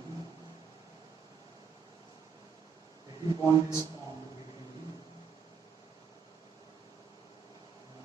dative bond is formed between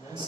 less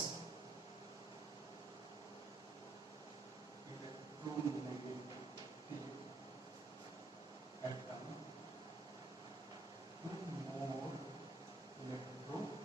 electronegative atom to more electronegative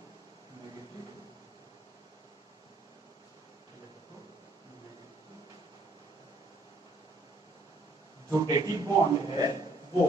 जो डेटिव बॉन्ड है वो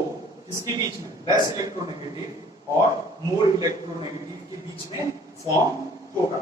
किसके बीच में, लेस इलेक्ट्रोनेगेटिव और मोर इलेक्ट्रोनेगेटिव के बीच में फॉर्म होगा।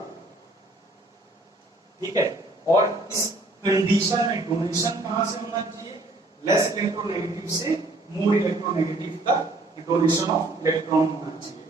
ठीक है, और इस कंडीशन में डोनेशन कहां से होना चाहिए, लेस इलेक्ट्रोनेगेटिव से मोर इलेक्ट्रोनेगेटिव तक डोनेशन ऑफ इलेक्ट्रॉन होना चाहिए।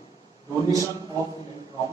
Donation of electron,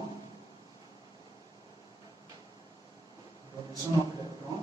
donation of electron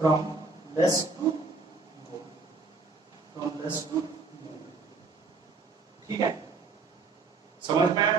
from less to from less to more। ठीक है, समझ में आया?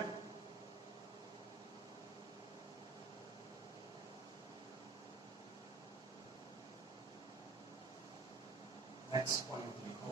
नेक्स्ट पॉइंट लिखो,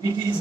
it is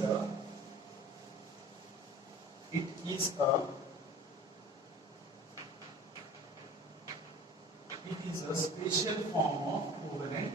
a special form of covalent,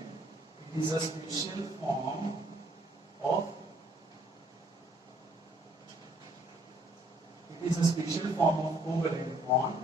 it is a special form of, it is a special form of covalent bond,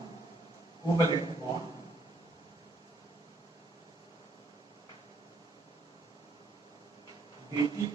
dative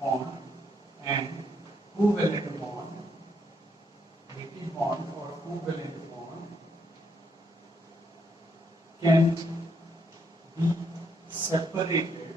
bond and covalent bond, dative bond or covalent bond can be separated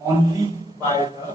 only by the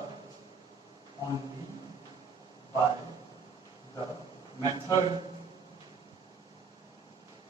method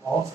of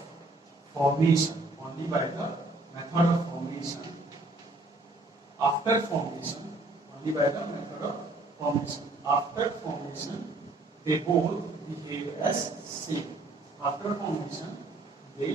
formation, only by the method of formation, after formation, only by the method of formation, after formation they both behave as same, after formation they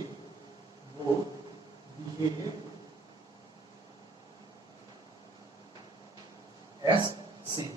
both behave as same।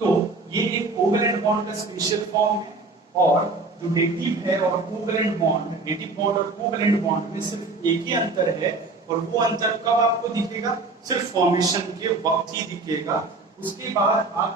तो ये एक covalent bond का special form है, और जो dative है और covalent bond, dative bond और कोवेलेंट बॉन्ड में सिर्फ एक ही अंतर है, और वो अंतर कब आपको दिखेगा, सिर्फ फॉर्मेशन के वक्त ही दिखेगा। उसके बाद आप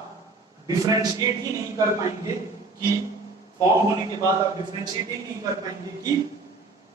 डिफरेंशिएट ही नहीं कर पाएंगे कि फॉर्म होने के बाद आप डिफरेंशिएट ही नहीं कर पाएंगे कि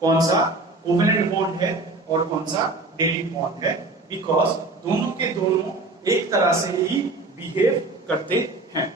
कौन सा कोवेलेंट बॉन्ड है और कौन सा डेटिव बॉन्ड है, बिकॉज दोनों के दोनों एक तरह से ही बिहेव करते हैं।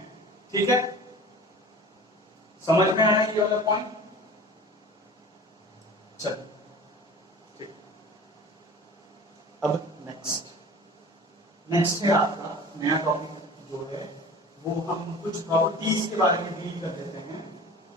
ठीक है, समझ में आया ये वाला पॉइंट? चलो ठीक, अब नेक्स्ट है आपका नया टॉपिक जो है वो हम कुछ प्रॉपर्टीज के बारे में डील कर लेते हैं।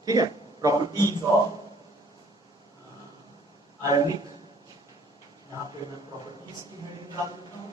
ठीक है, प्रॉपर्टीज ऑफ आयनिक, यहाँ पे मैं प्रॉपर्टीज की हेडिंग डाल देता हूँ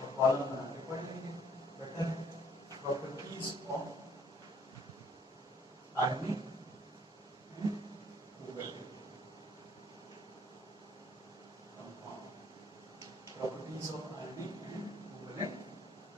और कॉलम बना के पढ़ लेंगे, बेटर है। Properties of ionic and covalent compound, properties of ionic and covalent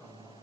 compound.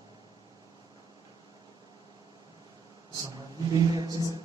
समझ भी गई है अच्छे से?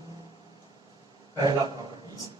पहला प्रॉपर्टीज,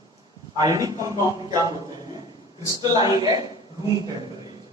आयनिक कंपाउंड क्या होते हैं, crystalline at room temperature,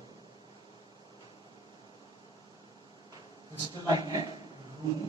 crystalline at room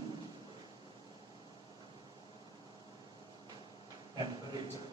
temperature,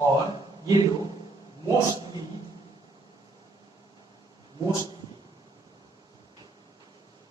और ये लोग mostly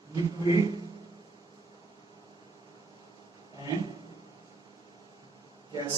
liquid and gas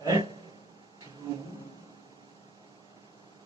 at room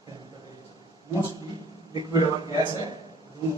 temperature, mostly liquid और गैस एट रूम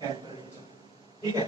टेम्परेचर। ठीक है,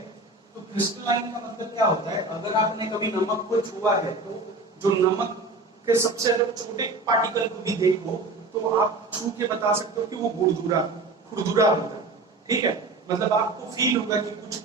तो क्रिस्टलाइन का मतलब क्या होता है? अगर आपने कभी नमक को छुआ है तो जो नमक के सबसे अगर छोटे पार्टिकल को भी देखो तो आप छू के बता सकते हो कि वो खुरदुरा होता है। ठीक है, मतलब आपको फील होगा कि कुछ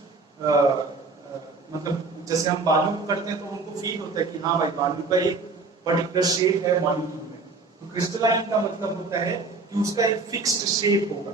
मतलब जैसे हम बालू को करते हैं तो हमको फील होता है कि हाँ भाई बालू का एक पर्टिकुलर शेप है मॉलिक्यूल में। तो क्रिस्टलाइन का मतलब होता है कि उसका एक फिक्स्ड शेप होगा।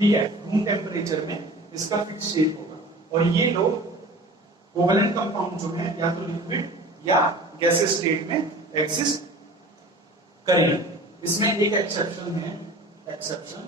ठीक है, रूम टेम्परेचर में इसका फिक्स्ड शेप होगा। और ये लोग कोवेलेंट कंपाउंड जो है या तो लिक्विड या गैसेस स्टेट में एग्जिस्ट करेंगे। इसमें एक एक्सेप्शन है, एक्सेप्शन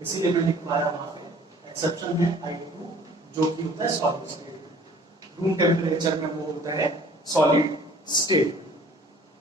इसीलिए मैंने लिखवाया वहां पे, एक्सेप्शन है I2 जो कि होता है सॉलिड स्टेट। रूम टेम्परेचर में वो होता है सॉलिड स्टेट।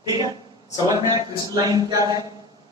ठीक है, समझ में आया क्रिस्टलाइन क्या है?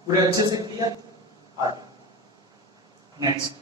पूरे अच्छे से क्लियर? आगे next,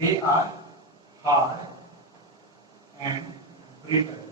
they are hard and brittle.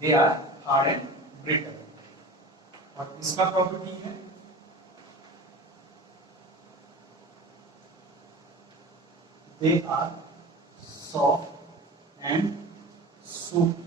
They are hard and brittle. और इसका प्रॉपर्टी है they are soft and soapy.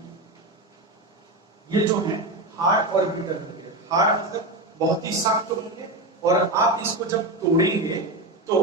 ये जो है हार्ड और ब्रिटल होंगे। हार्ड मतलब बहुत ही सख्त होंगे और आप इसको जब तोड़ेंगे तो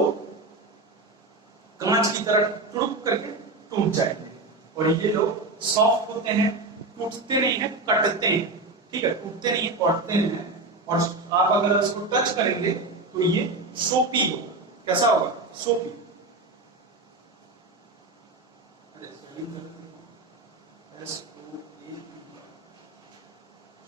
कांच की तरह टुड़ुक करके टूट जाएंगे। और ये लोग सॉफ्ट होते हैं, टूटते नहीं है, कटते हैं। ठीक है, टूटते नहीं है, कटते नहीं है। और आप अगर इसको टच करेंगे तो ये सोपी होगा। कैसा होगा? सोपी।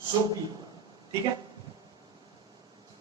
सोपी होगा। ठीक है,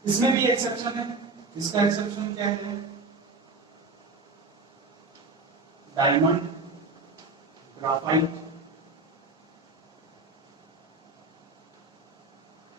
इसमें भी एक्सेप्शन है। इसका एक्सेप्शन क्या है? डायमंड, ग्राफाइट,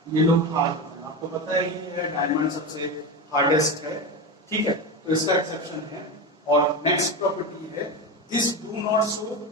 ये लोग हार्ड होते हैं। आपको पता है कि डायमंड सबसे हार्डेस्ट है। ठीक है, तो इसका एक्सेप्शन है। और नेक्स्ट प्रॉपर्टी है this do not show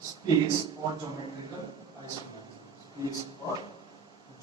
space or geometrical isomerism. Space or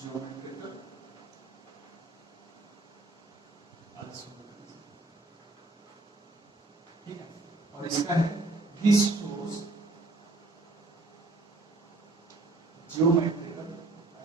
geometrical isomerism. ठीक है, और इसका है this shows geometrical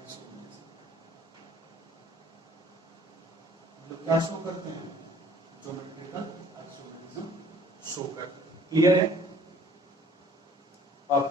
isomerism। मतलब क्या शो करते हैं? ज्योमेट्रिकल आइसोमेरिज्म शो करते हैं। क्लियर है? अब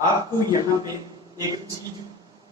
आपको यहाँ पे एक चीज,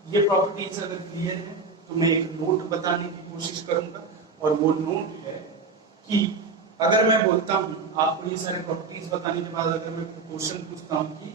ये प्रॉपर्टीज अगर क्लियर है तो मैं एक नोट बताने की कोशिश करूंगा। और वो नोट है कि अगर मैं बोलता हूं आपको ये सारे प्रॉपर्टीज बताने के बाद अगर मैं क्वेश्चन पूछता हूं कि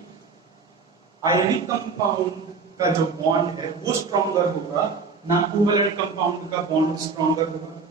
आयनिक कंपाउंड का जो बॉन्ड है वो स्ट्रॉन्गर होगा ना कोवेलेंट कंपाउंड का बॉन्ड स्ट्रॉन्गर होगा,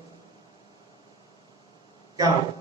क्या होगा?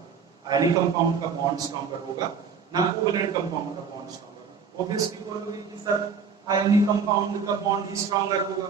आयनिक कंपाउंड का बॉन्ड स्ट्रॉन्गर होगा ना कोवेलेंट कंपाउंड का बॉन्ड स्ट्रॉन्गर होगा। ऑब्वियसली बोलोगे कि सर आयनिक कंपाउंड का बॉन्ड ही स्ट्रॉन्गर होगा,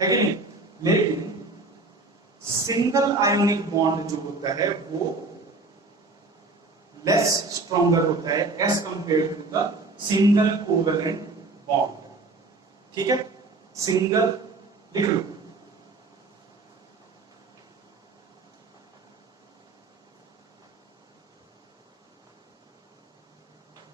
है कि नहीं? लेकिन सिंगल आयोनिक बॉन्ड जो होता है वो लेस स्ट्रॉन्गर होता है as compare to the single covalent bond. ठीक है, सिंगल लिख लो।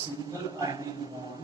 Single ionic bond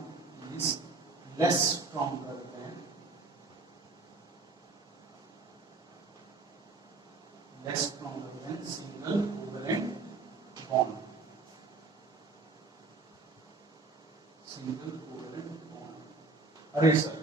is less stronger than single covalent bond. Single covalent bond. अरे सर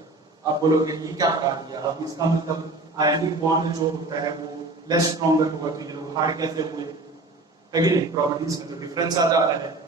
आप बोलोगे ये क्या पढ़ा दिया? अब इसका मतलब आयनिक बॉन्ड जो होता है वो लेस स्ट्रॉन्गर होगा तो ये लोग हार्ड कैसे हुए? है कि नहीं? प्रॉपर्टीज में तो डिफरेंस आ जा रहा है।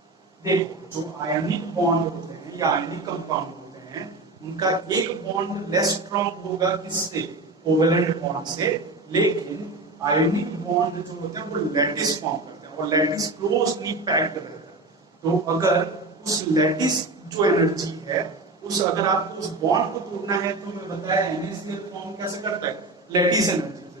देखो, जो आयनिक बॉन्ड होते हैं या आयनिक कंपाउंड होते हैं उनका एक बॉन्ड लेस स्ट्रॉन्ग होगा किससे? कोवेलेंट बॉन्ड से, लेकिन आयोनिक बॉन्ड जो होते हैं वो लैटिस फॉर्म करते हैं और लैटिस क्लोजली पैक्ड रहता है। तो अगर उस लैटिस जो एनर्जी है उस अगर आपको उस बॉन्ड को तोड़ना है तो मैं बताया NaCl फॉर्म कैसे करता है, लैटिस एनर्जी से।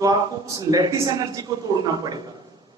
तो आपको उस लैटिस एनर्जी को तोड़ना पड़ेगा।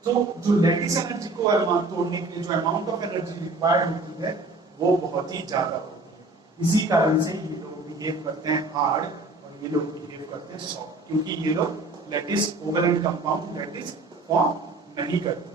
तो जो लैटिस एनर्जी को तोड़ने के लिए जो अमाउंट ऑफ एनर्जी रिक्वायर्ड होती है वो बहुत ही ज्यादा होती है। इसी कारण से ये लोग बिहेव करते हैं हार्ड और ये लोग बिहेव करते हैं सॉफ्ट, क्योंकि ये लोग lattice covalent compound lattice form नहीं करते।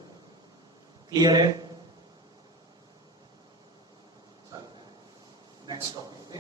क्लियर है? नेक्स्ट टॉपिक पे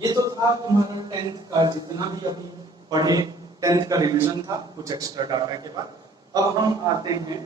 ये तो था तुम्हारा 10th का जितना भी अभी पढ़े, 10th का रिवीजन था कुछ एक्स्ट्रा डाटा के बाद। अब हम आते हैं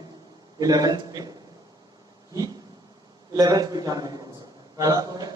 11th पे कि 11th पे क्या नहीं हो सकता। पहला तो है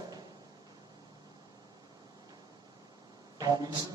फॉर्मेशन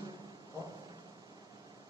ऑफ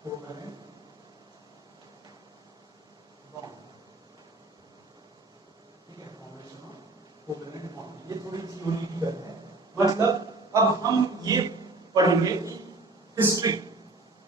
कोवैलेंट बॉन्ड। ठीक है, फॉर्मेशन ऑफ कोवैलेंट बॉन्ड ये थोड़ी थ्योरिटिकल है। मतलब अब हम ये पढ़ेंगे कि हिस्ट्री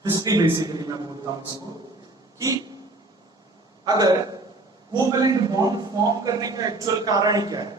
बेसिकली मैं बोलता हूं इसको कि अगर कोवैलेंट बॉन्ड फॉर्म करने का एक्चुअल कारण क्या है।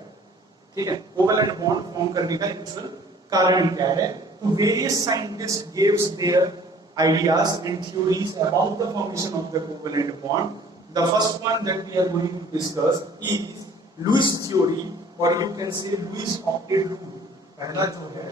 ठीक है, कोवैलेंट बॉन्ड फॉर्म करने का एक्चुअल कारण क्या है। तो various scientist gives there ideas and theories about the formation of the covalent bond. The first one that we are going to discuss is Lewis theory, or you can say Lewis octet rule. पहला जो है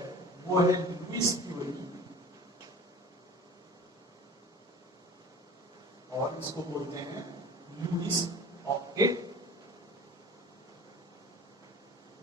वो है Lewis theory और इसको बोलते हैं Lewis octet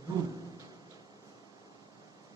rule.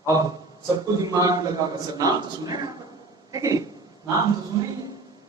अब सबको दिमाग लगाकर सर नाम तो सुने हैं है कि नहीं, नाम तो सुने ही।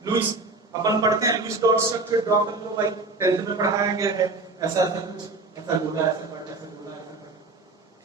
लुईस अपन पढ़ते हैं लुईस डॉट स्ट्रक्चर ड्रॉ कर लो भाई, 10th में पढ़ाया गया है। ऐसा ऐसा कुछ ऐसा गोला ऐसा कट ऐसा गोला ऐसा कट,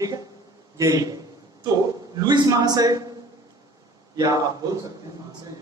ठीक है यही है। तो लुईस महाशय या आप बोल सकते हैं महाशय,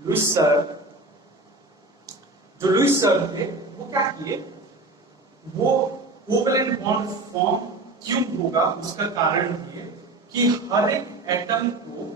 लुईस सर, जो लुईस सर थे वो क्या किए, वो कोवैलेंट बॉन्ड फॉर्म क्यों होगा उसका कारण ये कि हर एक एटम को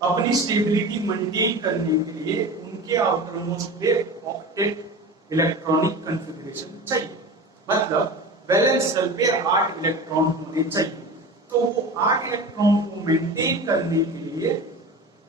अपनी स्टेबिलिटी मेंटेन करने के लिए उनके आउटर मोस्ट पे ऑक्टेट इलेक्ट्रॉनिक कॉन्फ़िगरेशन चाहिए। मतलब वैलेंस शेल पे 8 इलेक्ट्रॉन होने चाहिए। तो वो 8 इलेक्ट्रॉन को मेंटेन करने के लिए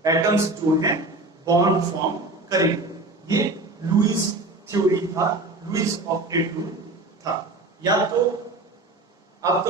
एटम्स जो हैं बॉन्ड फॉर्म करेंगे। ये लुईस थ्योरी था, लुईस ऑक्टेट रूल था। या तो अब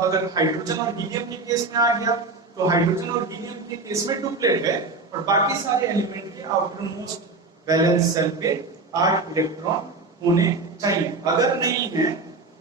अगर हाइड्रोजन और हीलियम के केस में आ गया तो हाइड्रोजन और हीलियम के केस में डुप्लेट है और बाकी सारे एलिमेंट के आउटर मोस्ट वैलेंस शेल पे 8 इलेक्ट्रॉन होने चाहिए। अगर नहीं है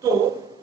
तो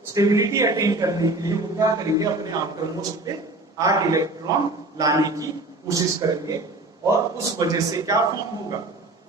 स्टेबिलिटी अटेन करने के लिए वो क्या करेंगे, अपने आउटर मोस्ट पे 8 इलेक्ट्रॉन लाने की कोशिश करेंगे और उस वजह से क्या फॉर्म होगा,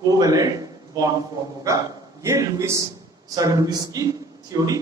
कोवैलेंट बॉन्ड फॉर्म होगा। ये सर लुईस की थ्योरी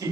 थी।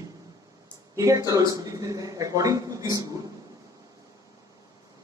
ठीक है, चलो इसको लिख लेते हैं। अकॉर्डिंग टू दिस रूल,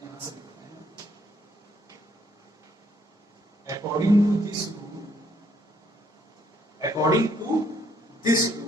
यहां से लिखते हैं, according to this rule, according to this rule,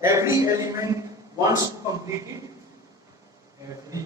every element wants to complete it, every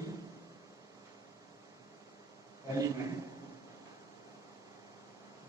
element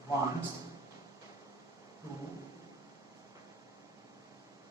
wants to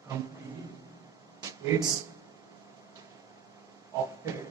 complete its octet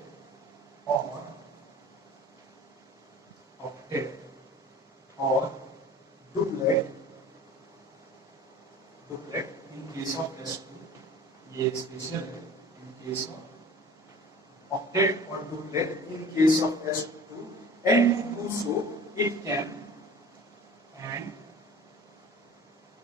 or duplet in case of S2, ये special है, in case of octet or duplet in case of S2, and to do so it can, and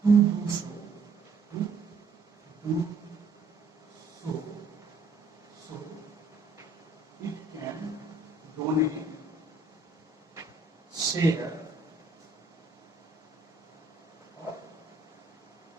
to do so it can donate, share or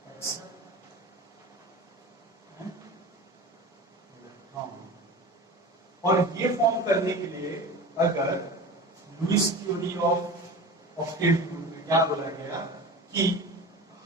accept और ये form करने के लिए अगर Lewis theory of octet rule में क्या बोला गया कि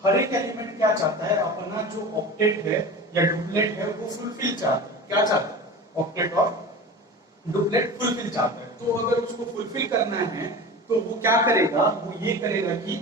हर एक एलिमेंट क्या चाहता है, अपना जो ऑक्टेट है या डुप्लेट है वो फुलफिल चाहता है। क्या चाहता है? ऑक्टेट और डुप्लेट फुलफिल चाहता है। तो अगर उसको फुलफिल करना है तो वो क्या करेगा, वो ये करेगा कि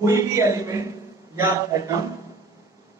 कोई भी एलिमेंट या एटम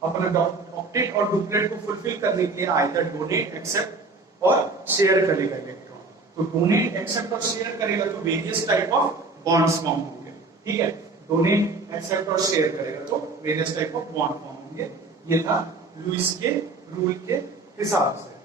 अपना ऑक्टेट और डुप्लेट को फुलफिल करने के लिए आइदर डोनेट, एक्सेप्ट और शेयर करेगा इलेक्ट्रॉन। तो डोनेट, एक्सेप्ट और शेयर करेगा तो various type of bonds form होंगे। ठीक है, डोनेट, एक्सेप्ट और शेयर करेगा तो various type of bond form होंगे। ये था लुईस के रूल के हिसाब से।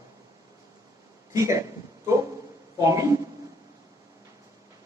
ठीक है, तो फॉर्मिंग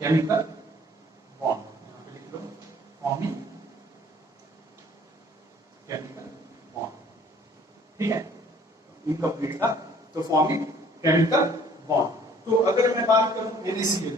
केमिकल बॉन्ड, यहां पे लिख लो फॉर्मिंग केमिकल बॉन्ड। ठीक है, इनकम्प्लीट था। तो फॉर्मिंग केमिकल बॉन्ड। तो अगर मैं बात करूं NaCl,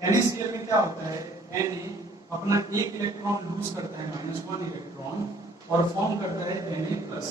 NaCl में क्या होता है, Na अपना एक इलेक्ट्रॉन लूज करता है, -1 इलेक्ट्रॉन, और फॉर्म करता है Na+।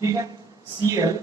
ठीक है, Cl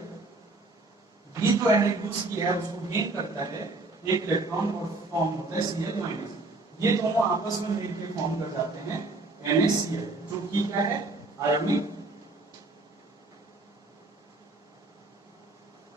भी तो Na लूज किया है उसको गेन करता है एक इलेक्ट्रॉन और फॉर्म होता है Cl-। ये दोनों आपस में मिलकर फॉर्म कर जाते हैं NaCl, जो कि क्या है, आयोनिक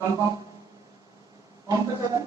कंपाउंड फॉर्म कर जाता है।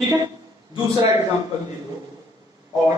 ठीक है, दूसरा एग्जांपल ले लो और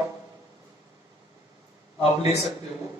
आप ले सकते हो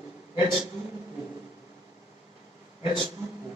H2O। H2O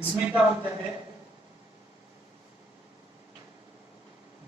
इसमें क्या होता है,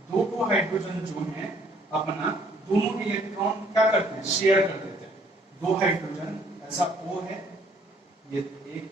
दो हाइड्रोजन जो है अपना दोनों इलेक्ट्रॉन क्या करते हैं, शेयर कर देते हैं। दो हाइड्रोजन ऐसा O है, ये एक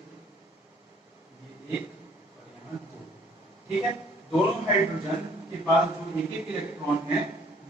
और यहाँ दो। ठीक है, दोनों हाइड्रोजन के पास जो एक एक इलेक्ट्रॉन है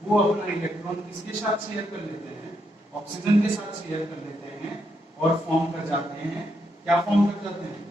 वो अपना इलेक्ट्रॉन किसके साथ शेयर कर लेते हैं, ऑक्सीजन के साथ शेयर कर लेते हैं और फॉर्म कर जाते हैं, क्या फॉर्म कर जाते हैं,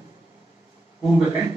कोवेलेंट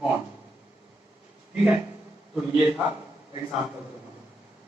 बॉन्ड। ठीक है, तो ये था एग्जांपल।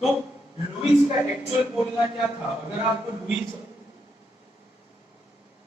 तो लुईस का एक्चुअल बोलना क्या था, अगर आपको लुईस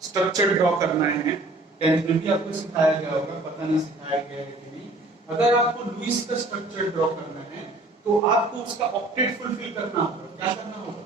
स्ट्रक्चर ड्रॉ करना है, 10th में भी आपको सिखाया गया होगा, पता नहीं सिखाया गया है कि नहीं। अगर आपको लुईस का स्ट्रक्चर ड्रॉ करना है तो आपको उसका ऑक्टेट फुलफिल करना होगा। क्या करना होगा,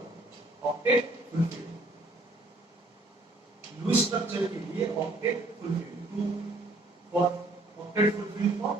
ऑक्टेट फुलफिल। लुईस स्ट्रक्चर के लिए octet fulfil, to for octet fulfil for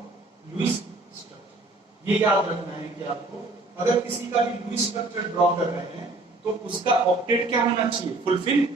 Lewis structure. ये याद रखना है कि आपको अगर किसी का भी लुईस स्ट्रक्चर ड्रॉ कर रहे हैं तो उसका ऑक्टेट क्या होना चाहिए, फुलफिल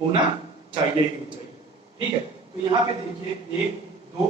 होना चाहिए ही चाहिए। ठीक है, तो यहाँ पे देखिए 1 2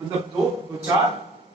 मतलब 2 2 4,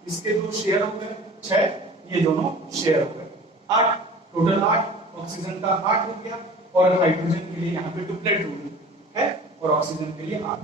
इसके 2 शेयर हो गए 6, ये दोनों शेयर हो गए 8, टोटल 8, ऑक्सीजन का 8 हो गया, और हाइड्रोजन के लिए यहाँ पे डुप्लेट रूल है और ऑक्सीजन के लिए 8।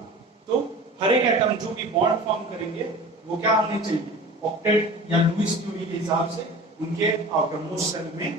तो हर एक एटम जो भी बॉन्ड फॉर्म करेंगे वो क्या होने चाहिए, ऑक्टेट या लुईस थ्योरी के हिसाब से उनके आउटरमोस्ट शेल में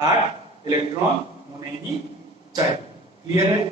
8 इलेक्ट्रॉन होने ही चाहिए। क्लियर है?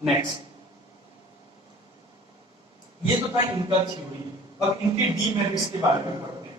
नेक्स्ट, ये तो था इनका थ्योरी। अब इनके डीमेरिट्स के बारे में पढ़ते हैं।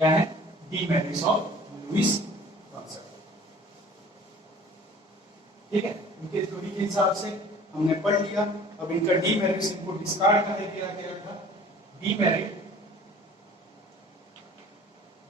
क्या है डीमेरिट्स ऑफ लुईस कॉन्सेप्ट? ठीक है, इनके थ्योरी के हिसाब से हमने पढ़ लिया। अब इनका डीमेरिट्स, इनको डिस्कार्ड करने के लिए क्या था,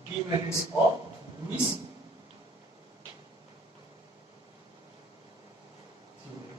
डीमेरिट्स ऑफ लुईस थ्योरी।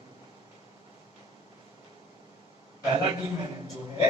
पहला डीमेरिट जो है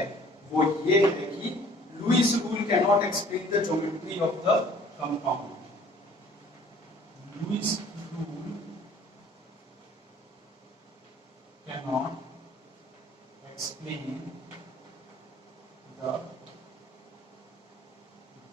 वो ये है कि Lewis rule can not explain the geometry of the compound. Lewis rule can not explain the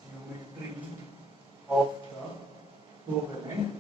geometry of the covalent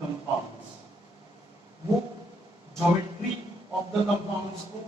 compounds। वो ज्योमेट्री ऑफ द कंपाउंड्स को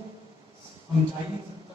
समझा ही नहीं सकता।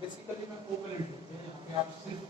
बेसिकली मैं कोवेलेंट होते हैं, यहाँ पे आप सिर्फ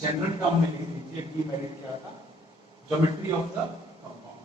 जनरल टर्म में लिख दीजिए डीमेरिट क्या था, ज्योमेट्री ऑफ द कंपाउंड।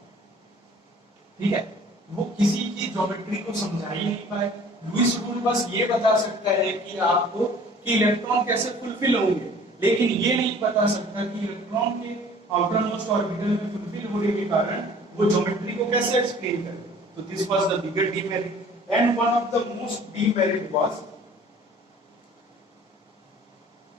ठीक है, वो किसी की ज्योमेट्री को समझा ही नहीं पाए। लुईस रूल बस ये बता सकता है कि आपको कि इलेक्ट्रॉन कैसे फुलफिल होंगे, लेकिन ये नहीं बता सकता कि इलेक्ट्रॉन के आउटर मोस्ट ऑर्बिटल में फुलफिल होने के कारण वो ज्योमेट्री को कैसे एक्सप्लेन करें। तो this was the bigger demerit and one of the most demerit was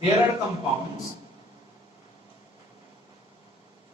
there are compounds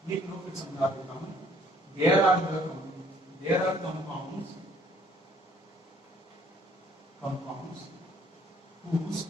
लिख लो, फिर समझा देता हूं। There are compounds whose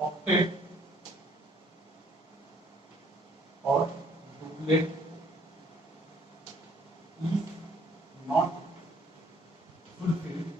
octet or duplet is not fulfilled,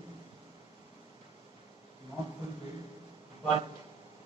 but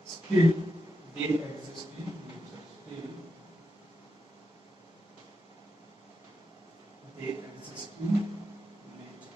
still they exist in nature. Still they exist in nature.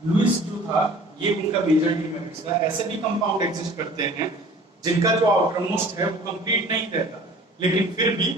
Lewis जो था ये उनका मेजर डीमेरिट्स था। ऐसे भी कंपाउंड एग्जिस्ट करते हैं जिनका जो आउटर मोस्ट है वो कंप्लीट नहीं रहता, लेकिन फिर भी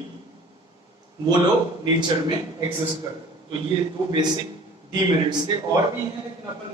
वो लोग नेचर में एग्जिस्ट करते हैं। तो ये दो बेसिक डीमेरिट्स थे, और भी हैं लेकिन अपन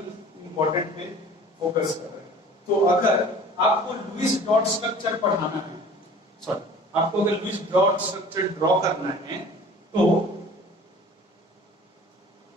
इंपॉर्टेंट पे फोकस कर रहे हैं। तो अगर आपको लुइस डॉट स्ट्रक्चर पढ़ाना है, सॉरी आपको अगर लुइस डॉट स्ट्रक्चर ड्रॉ करना है तो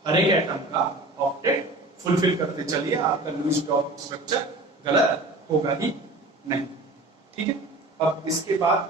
हर एक एटम का ऑक्टेट फुलफिल करते चलिए, आपका लुइस डॉट स्ट्रक्चर गलत होगा ही नहीं। ठीक है, अब इसके बाद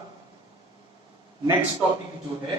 नेक्स्ट टॉपिक जो है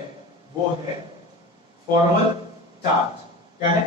वो है फॉर्मल चार्ज। क्या है?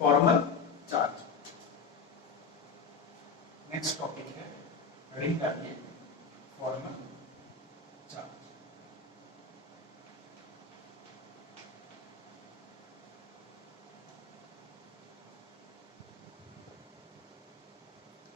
फॉर्मल चार्ज नेक्स्ट टॉपिक है, रीड करिए फॉर्मल चार्ज।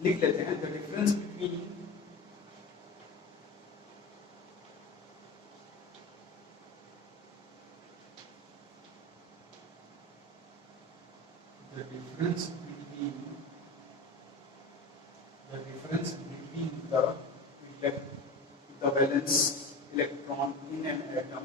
लिख लेते हैं the difference between the difference between the valence electron in an atom,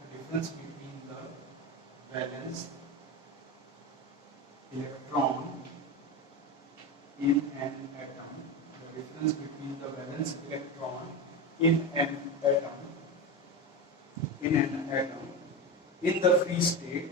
the difference between the valence electron in an atom, the difference between the valence electron in an atom in the free state,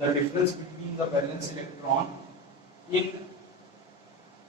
the difference between the valence electron in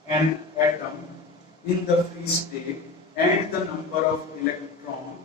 an atom in the free state and the number of electron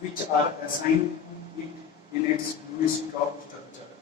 which are assigned to it in its Lewis dot structure,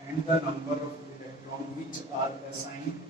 and the number of electron which are assigned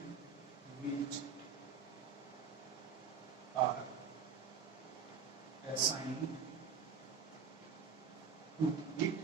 to it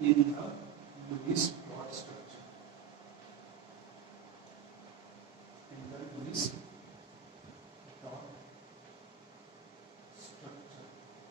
in the Lewis dot structure.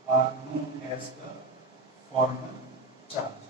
Are known as the formal charge.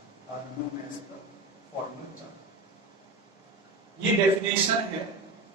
ये definition है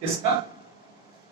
किसका?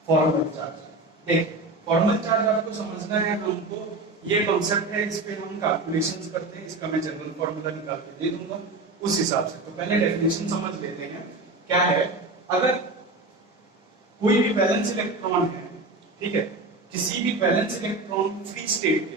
Formal charge. देखिए formal charge आपको समझना है, हमको ये concept है, इस पे हम कैलकुलेशंस करते हैं, इसका मैं जनरल फॉर्मूला निकाल के दे दूंगा उस हिसाब से। तो पहले डेफिनेशन समझ लेते हैं क्या है। अगर कोई भी वैलेंस इलेक्ट्रॉन है, ठीक है, किसी भी वैलेंस इलेक्ट्रॉन फ्री स्टेट के,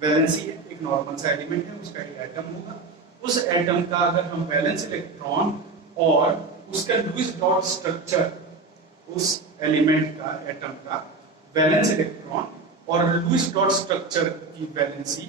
वैलेंसी एक नॉर्मल सा एलिमेंट है, उसका एक एटम होगा, उस एटम का अगर हम वैलेंस इलेक्ट्रॉन और उसका लुईस डॉट स्ट्रक्चर, उस एलिमेंट का एटम का वैलेंस इलेक्ट्रॉन और लुईस डॉट स्ट्रक्चर की वैलेंसी,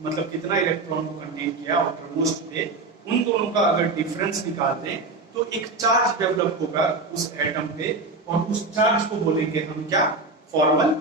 मतलब कितना इलेक्ट्रॉन को कंटेन किया आउटर मोस्ट पे, उन दोनों का अगर डिफरेंस निकाल दें तो एक चार्ज डेवलप होगा उस एटम पे, और उस चार्ज को बोलेंगे हम क्या? Formal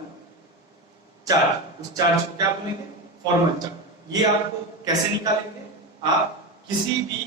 charge. उस चार्ज को क्या बोलेंगे? Formal charge. ये आपको कैसे निकालेंगे? आप किसी भी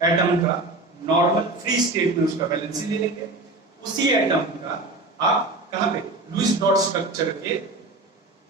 एटम का नॉर्मल फ्री स्टेट में उसका वैलेंसी ले लेंगे, उसी एटम का आप कहां पे? लुईस डॉट स्ट्रक्चर के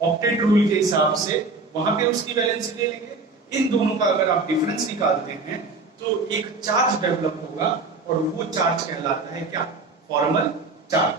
ऑक्टेट रूल के हिसाब से वहां पे उसकी वैलेंसी ले लेंगे। इन दोनों का अगर आप डिफरेंस निकालते हैं तो एक चार्ज डेवलप होगा, और वो चार्ज कहलाता है क्या? Formal charge.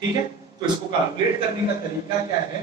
ठीक है, तो इसको कैलकुलेट करने का तरीका क्या है?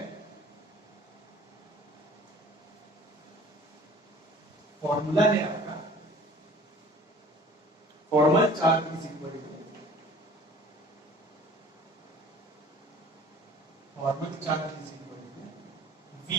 फॉर्मूला है आपका formal charge is equal to formal charge is equal to V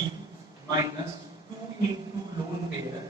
minus 2 into lone pair,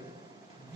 V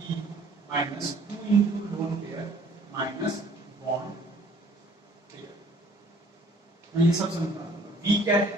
minus 2 into lone pair minus bond pair. मैं ये सब समझा दूंगा। V क्या है?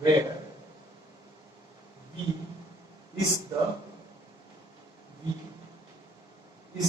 Where V is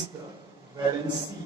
the valency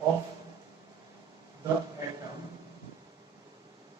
of the atom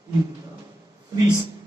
in the free state।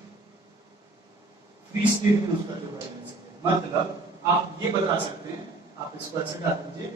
Free state में उसका जो वैलेंस है, मतलब आप ये बता सकते हैं, आप इसको ऐसे डाल दीजिए,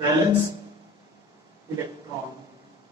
valence electron,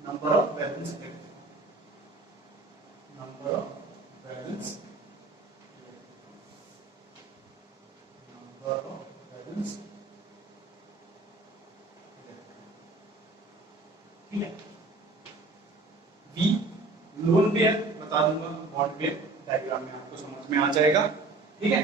number of valence electron, number of valence number of valence, ठीक है। V लोन पेयर बता दूंगा, बॉन्ड पेयर डायग्राम में आपको समझ में आ जाएगा, ठीक है।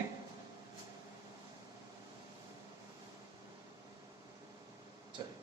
चलिए,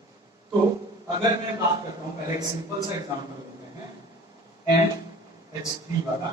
तो अगर मैं बात करता हूं, पहले एक सिंपल सा एग्जांपल लेते हैं, NH3 वाला,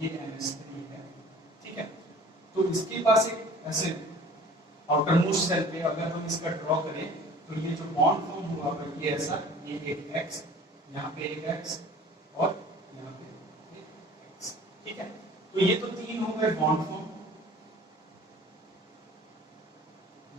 ये NH3 है, ठीक है। तो इसके पास एक ऐसे आउटर मोस्ट सेल पे अगर हम इसका ड्रॉ करें तो ये जो बॉन्ड फॉर्म हुआ है ये ऐसा, ये एक X, यहाँ पे एक X और यहाँ पे एक X, ठीक है। तो ये तो तीन हो गए बॉन्ड फॉर्म,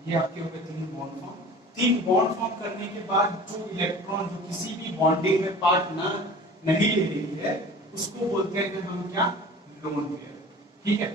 ये आपके हो गए तीन बॉन्ड फॉर्म। तीन बॉन्ड फॉर्म करने के बाद जो इलेक्ट्रॉन जो किसी भी बॉन्डिंग में पार्ट नहीं ले रही है उसको बोलते हैं हम क्या? लोन पेयर, ठीक है।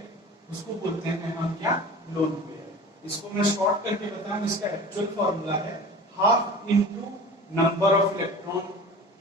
उसको बोलते हैं हम क्या? Lone pair. इसको मैं शॉर्ट करके बताऊं, इसका एक्चुअल फॉर्मूला है half into number of electron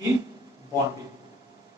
in bonding,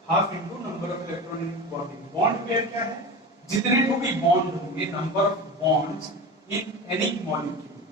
half into number of electron in bonding. Bond pair क्या है? जितने को भी बॉन्ड होंगे, number of bonds in any molecule,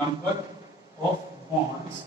number of bonds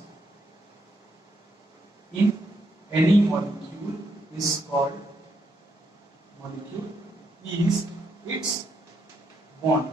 in any molecule is called, molecule is it's bond.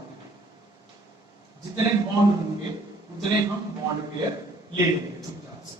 जितने bond होंगे उतने हम बॉन्ड पेयर ले लेंगे चुपचाप से,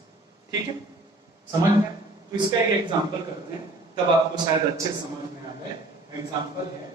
ठीक है। समझ में? तो इसका एक एग्जांपल करते हैं, तब आपको शायद अच्छे समझ में आ जाए। एग्जांपल है,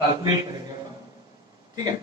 कैलकुलेट करेंगे अपन, ठीक है।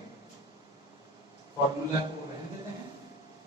फॉर्मूला को रहने देते हैं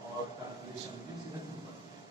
और कैलकुलेशन में सीधा बढ़ते हैं।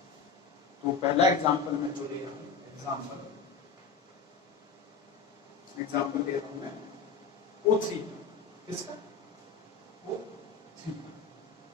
तो पहला एग्जांपल में जो ले रहा हूं, एग्जांपल ले रहा हूं मैं O3, किसका?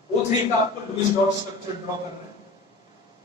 O3 का आपको लुईस डॉट स्ट्रक्चर ड्रॉ करना है।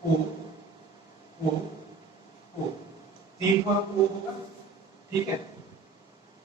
O O O, तीन बार O होगा, ठीक है।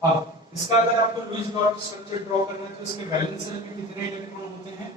अब इसका अगर आपको लुईस डॉट स्ट्रक्चर ड्रॉ करना है तो इसके वैलेंस शेल में कितने इलेक्ट्रॉन होते हैं?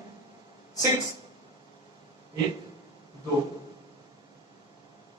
6, 1 2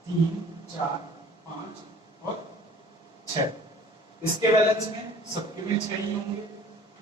3 4 5 और 6। इसके वैलेंस में सबके में 6 ही होंगे,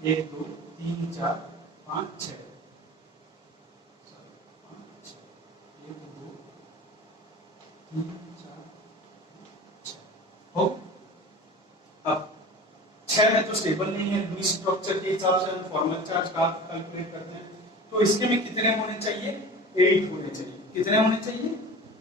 1 2 3 4 5 6, 1 2 3 4 6 हो। अब 6 में तो स्टेबल नहीं है, लुईस स्ट्रक्चर के हिसाब से हम फॉर्मल चार्ज का कैलकुलेट करते हैं, तो इसके में कितने होने चाहिए? 8 होने चाहिए। कितने होने चाहिए?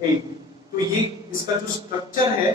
8। तो ये इसका जो स्ट्रक्चर है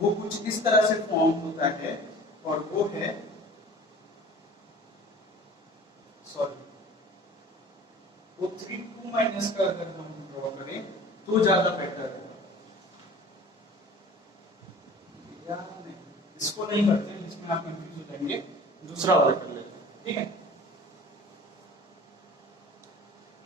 वो कुछ इस तरह से फॉर्म होता है, और वो है, सॉरी, वो 3 2 माइनस का अगर हम ड्रॉ करें तो ज्यादा बेटर है, या नहीं, इसको नहीं करते हैं, इसमें आप कंफ्यूज हो जाएंगे, दूसरा वाला कर लेते हैं, ठीक है।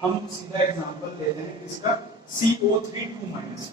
हम सीधा एग्जांपल लेते हैं इसका CO3 2 माइनस,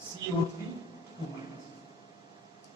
CO3 2 माइनस।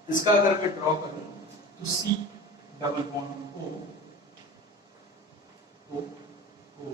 इसका अगर मैं ड्रॉ करूं तो C double bond O O O,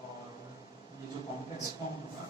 और ये जो कॉम्प्लेक्स फॉर्म होगा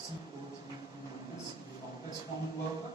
CO3 2 माइनस, ये कॉम्प्लेक्स फॉर्म हुआ होगा,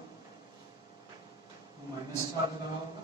माइनस चार्ज रहा होगा।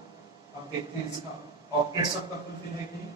अब देखते हैं इसका ऑक्टेट सबका फुलफिल है कि नहीं।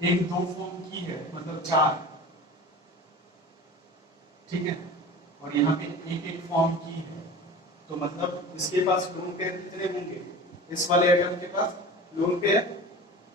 एक दो फॉर्म की है, मतलब 4, ठीक है, और यहाँ पे एक एक फॉर्म की है, तो मतलब इसके पास लोन पेयर कितने होंगे? इस वाले एटम के पास लोन पेयर,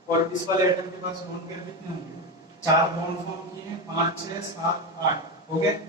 और इस वाले एटम के पास लोन पेयर कितने होंगे? 4 बॉन्ड फॉर्म किए हैं, 5 6 7 8 हो गए।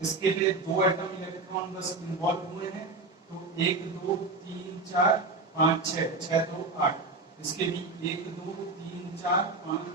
इसके लिए 2 एटम इलेक्ट्रॉन बस इन्वॉल्व हुए हैं, तो 1 2 3 4 5 6 6 2 8। इसके भी 1 2 3 4 5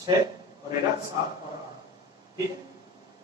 6 और एरा 7 और 8। ठीक है,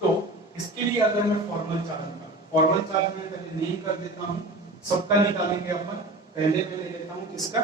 तो इसके लिए अगर मैं फॉर्मल चार्ज निकालूं, फॉर्मल चार्ज में पहले नहीं कर देता हूं, सबका निकालेंगे अपन। पहले मैं ले लेता हूं किसका,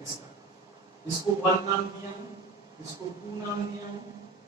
इसका। इसको 1 नाम दिया हूं, इसको 2 नाम दिया हूं,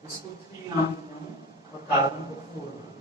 इसको 3 नाम दिया हूं और कार्बन को 4 नाम।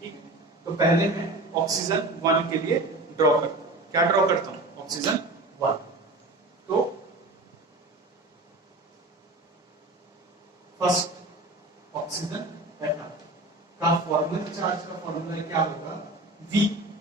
ठीक है, तो पहले मैं ऑक्सीजन 1 के लिए ड्रॉ करता हूं। क्या ड्रॉ करता हूं? ऑक्सीजन 1। तो फर्स्ट ऑक्सीजन एटम का फॉर्मल चार्ज का फॉर्मूला क्या होगा? V।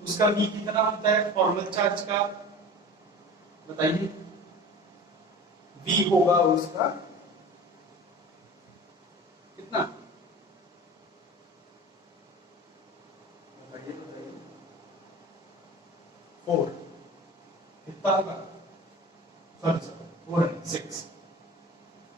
उसका V कितना होता है फॉर्मल चार्ज का, बताइए। V होगा उसका कितना, बताइए बताइए। 4 कितना होगा? सॉरी 4 नहीं 6।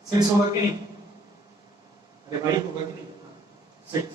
6 होगा कि नहीं? अरे भाई होगा कि नहीं? 6।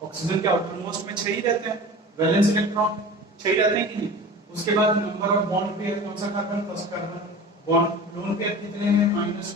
ऑक्सीजन के आउटर मोस्ट में 6 ही रहते हैं, वैलेंस इलेक्ट्रॉन 6 ही रहते हैं कि नहीं? उसके बाद नंबर ऑफ बॉन्ड पेयर कौन सा carbon? First carbon. Bond lone pair कितने हैं? -2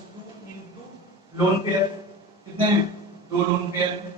इनटू लोन पेयर कितने हैं? 2 लोन पेयर।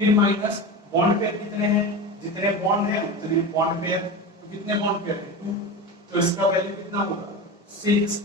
फिर माइनस बॉन्ड पेयर कितने हैं? जितने बॉन्ड हैं उतने बॉन्ड पेयर। तो कितने बॉन्ड पेयर हैं? 2। तो इसका वैल्यू कितना होगा? 6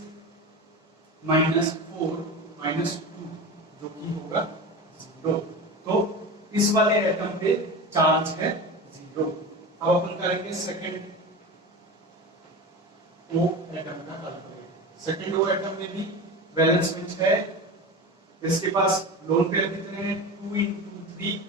-4 -2 जो कि होगा 0। तो इस वाले एटम पे चार्ज है 0। अब अपन करेंगे सेकंड ओ एटम का कैलकुलेट। सेकंड ओ एटम में भी वैलेंस में 6, इसके पास लोन पेयर कितने हैं? 2 into 3।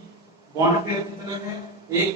बॉन्ड पेयर कितने हैं? 1।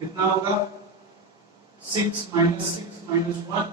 कितना होगा? 6 -6 -1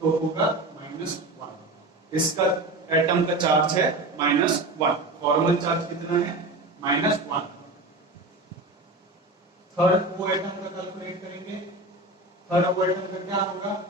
तो होगा -1। इसका एटम का चार्ज है -1। फॉर्मल चार्ज कितना है? -1। थर्ड ओ एटम का कैलकुलेट करेंगे। थर्ड ओ एटम का क्या होगा?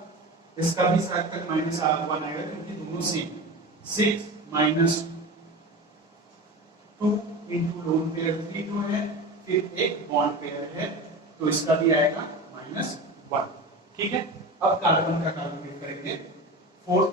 इसका भी साथ तक -1 आएगा क्योंकि दोनों सेम। 6 -2 into लोन पेयर 3 2 है, फिर एक बॉन्ड पेयर है, तो इसका भी आएगा -1। ठीक है, अब कार्बन का कैलकुलेट करेंगे। Fourth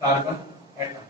carbon atom.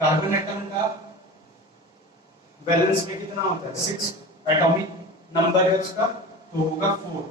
Carbon atom का वैलेंस में कितना होता है? 6 एटॉमिक नंबर है उसका, तो होगा 4।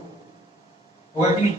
होगा कि नहीं?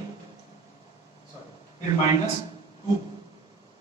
सॉरी, फिर -2।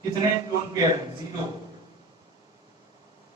कितने लोन पेयर हैं? 0।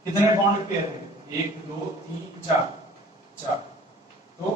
कितने बॉन्ड पेयर हैं? 1 2 3 4 4। तो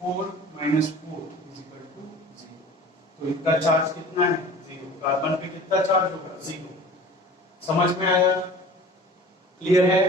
4 -4 = 0। तो इनका चार्ज कितना है? 0। कार्बन पे कितना चार्ज होगा? 0। समझ में आया? क्लियर है?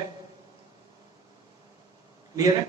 क्लियर है?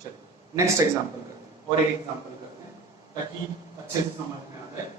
चलो नेक्स्ट एग्जांपल करते हैं, और एक एग्जांपल करते हैं ताकि अच्छे से समझ में आ जाए।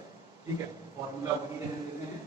ठीक है, फॉर्मूला वही रहने देते हैं।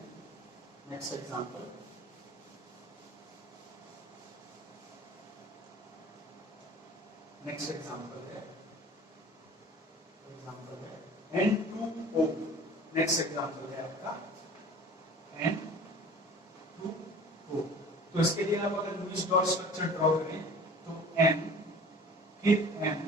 नेक्स्ट एग्जांपल, नेक्स्ट एग्जांपल है N2O। नेक्स्ट एग्जांपल है आपका N2O। तो इसके लिए आप अगर लुईस डॉट स्ट्रक्चर ड्रॉ करें तो N फिर M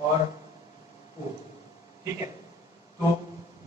और O। ठीक है, तो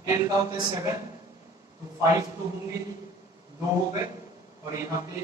N का होता है 7, तो 5 तो होंगे ही, 2 हो गए, और यहाँ पे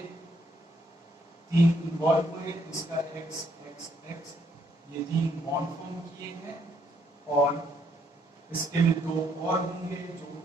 3 इन्वॉल्व हुए, इसका X X X, ये 3 बॉन्ड फॉर्म किए हैं, और इसके में 2 और होंगे जो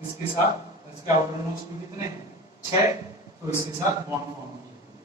इसके साथ, इसके आउटर मोस्ट में कितने हैं? 6, तो इसके साथ बॉन्ड फॉर्म किए होंगे।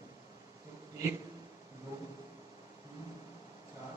तो 1 2 3 4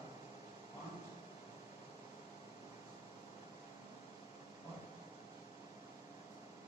5 और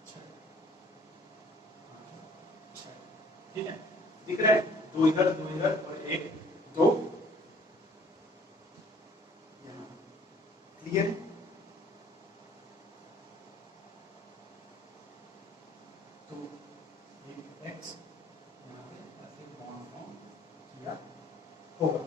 6। ठीक है, दिख रहा है? 2 इधर 2 इधर और 1 2 यहाँ। क्लियर है? तो एक एक्स यहाँ पे ऐसे बॉन्ड फॉर्म किया होगा।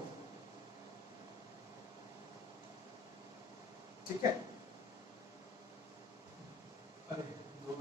ठीक है, अरे 2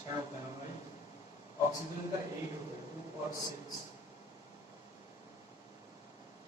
6 होता है ना भाई, ऑक्सीजन का 8 होता है 2 और 6,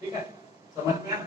ठीक है, समझ में आया?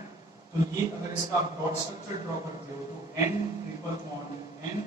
तो ये अगर इसका ब्रॉड स्ट्रक्चर ड्रॉ करते हो तो N triple bond N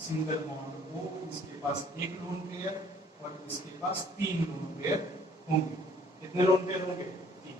single bond O, इसके पास एक लोन पेयर और इसके पास 3 लोन पेयर होंगे। कितने लोन पेयर होंगे? 3।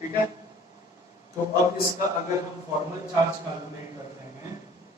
ठीक है, तो अब इसका अगर हम फॉर्मल चार्ज कैलकुलेट करते हैं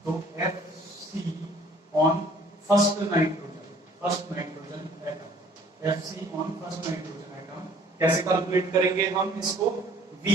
तो Fc on first nitrogen atom, Fc on first nitrogen atom कैसे कैलकुलेट करेंगे हम इसको? V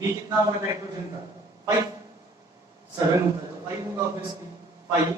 कितना होगा नाइट्रोजन का? 5, 7 होता है तो 5 होगा obviously. 5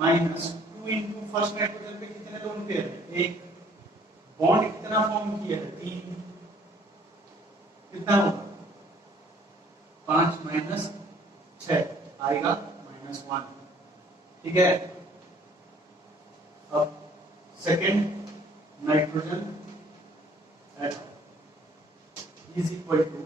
minus 2 into first nitrogen पे कितने लोन पेयर है? एक। बॉन्ड कितना फॉर्म किया है? 3। कितना होगा? 5 माइनस 6 आएगा -1, ठीक है। अब second nitrogen atom is equal to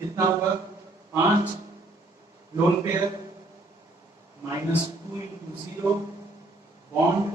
कितना होगा? 5 lone pair -2 into 0 bond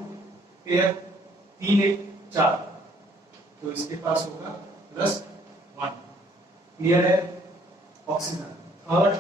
pair 3 1 4, तो इसके पास होगा +1। क्लियर है? ऑक्सीजन, थर्ड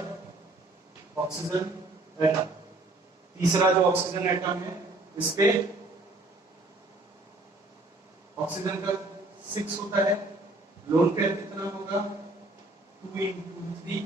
ऑक्सीजन एटम, तीसरा जो ऑक्सीजन एटम है इस पे ऑक्सीजन का 6 होता है, लोन पेयर कितना होगा? 2 इंटू 3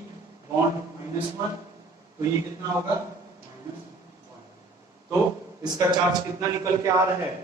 बॉन्ड -1, तो ये कितना होगा? -1। तो इसका चार्ज कितना निकल के आ रहा है?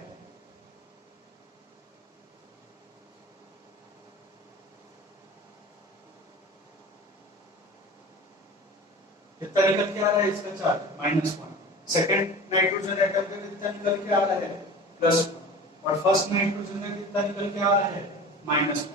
कितना निकल के आ रहा है इसका चार्ज? -1। सेकंड नाइट्रोजन एटम का कितना निकल के आ रहा है? +1। और फर्स्ट नाइट्रोजन का कितना निकल के आ रहा है? -1।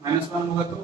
-1 होगा तो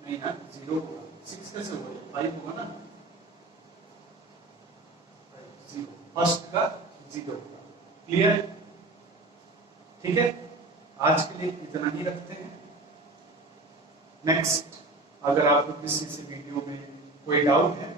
नहीं ना, 0 होगा। 6 कैसे होगा? 5 होगा ना, 0, फर्स्ट का 0 होगा। क्लियर? ठीक है, आज के लिए इतना ही रखते हैं। नेक्स्ट, अगर आपको किसी से वीडियो में कोई डाउट है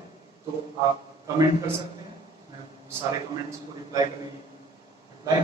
तो आप कमेंट कर सकते हैं, मैं सारे कमेंट्स को रिप्लाई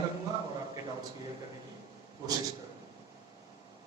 करूंगा और आपके डाउट्स क्लियर करने की कोशिश करूंगा।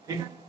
ठीक है।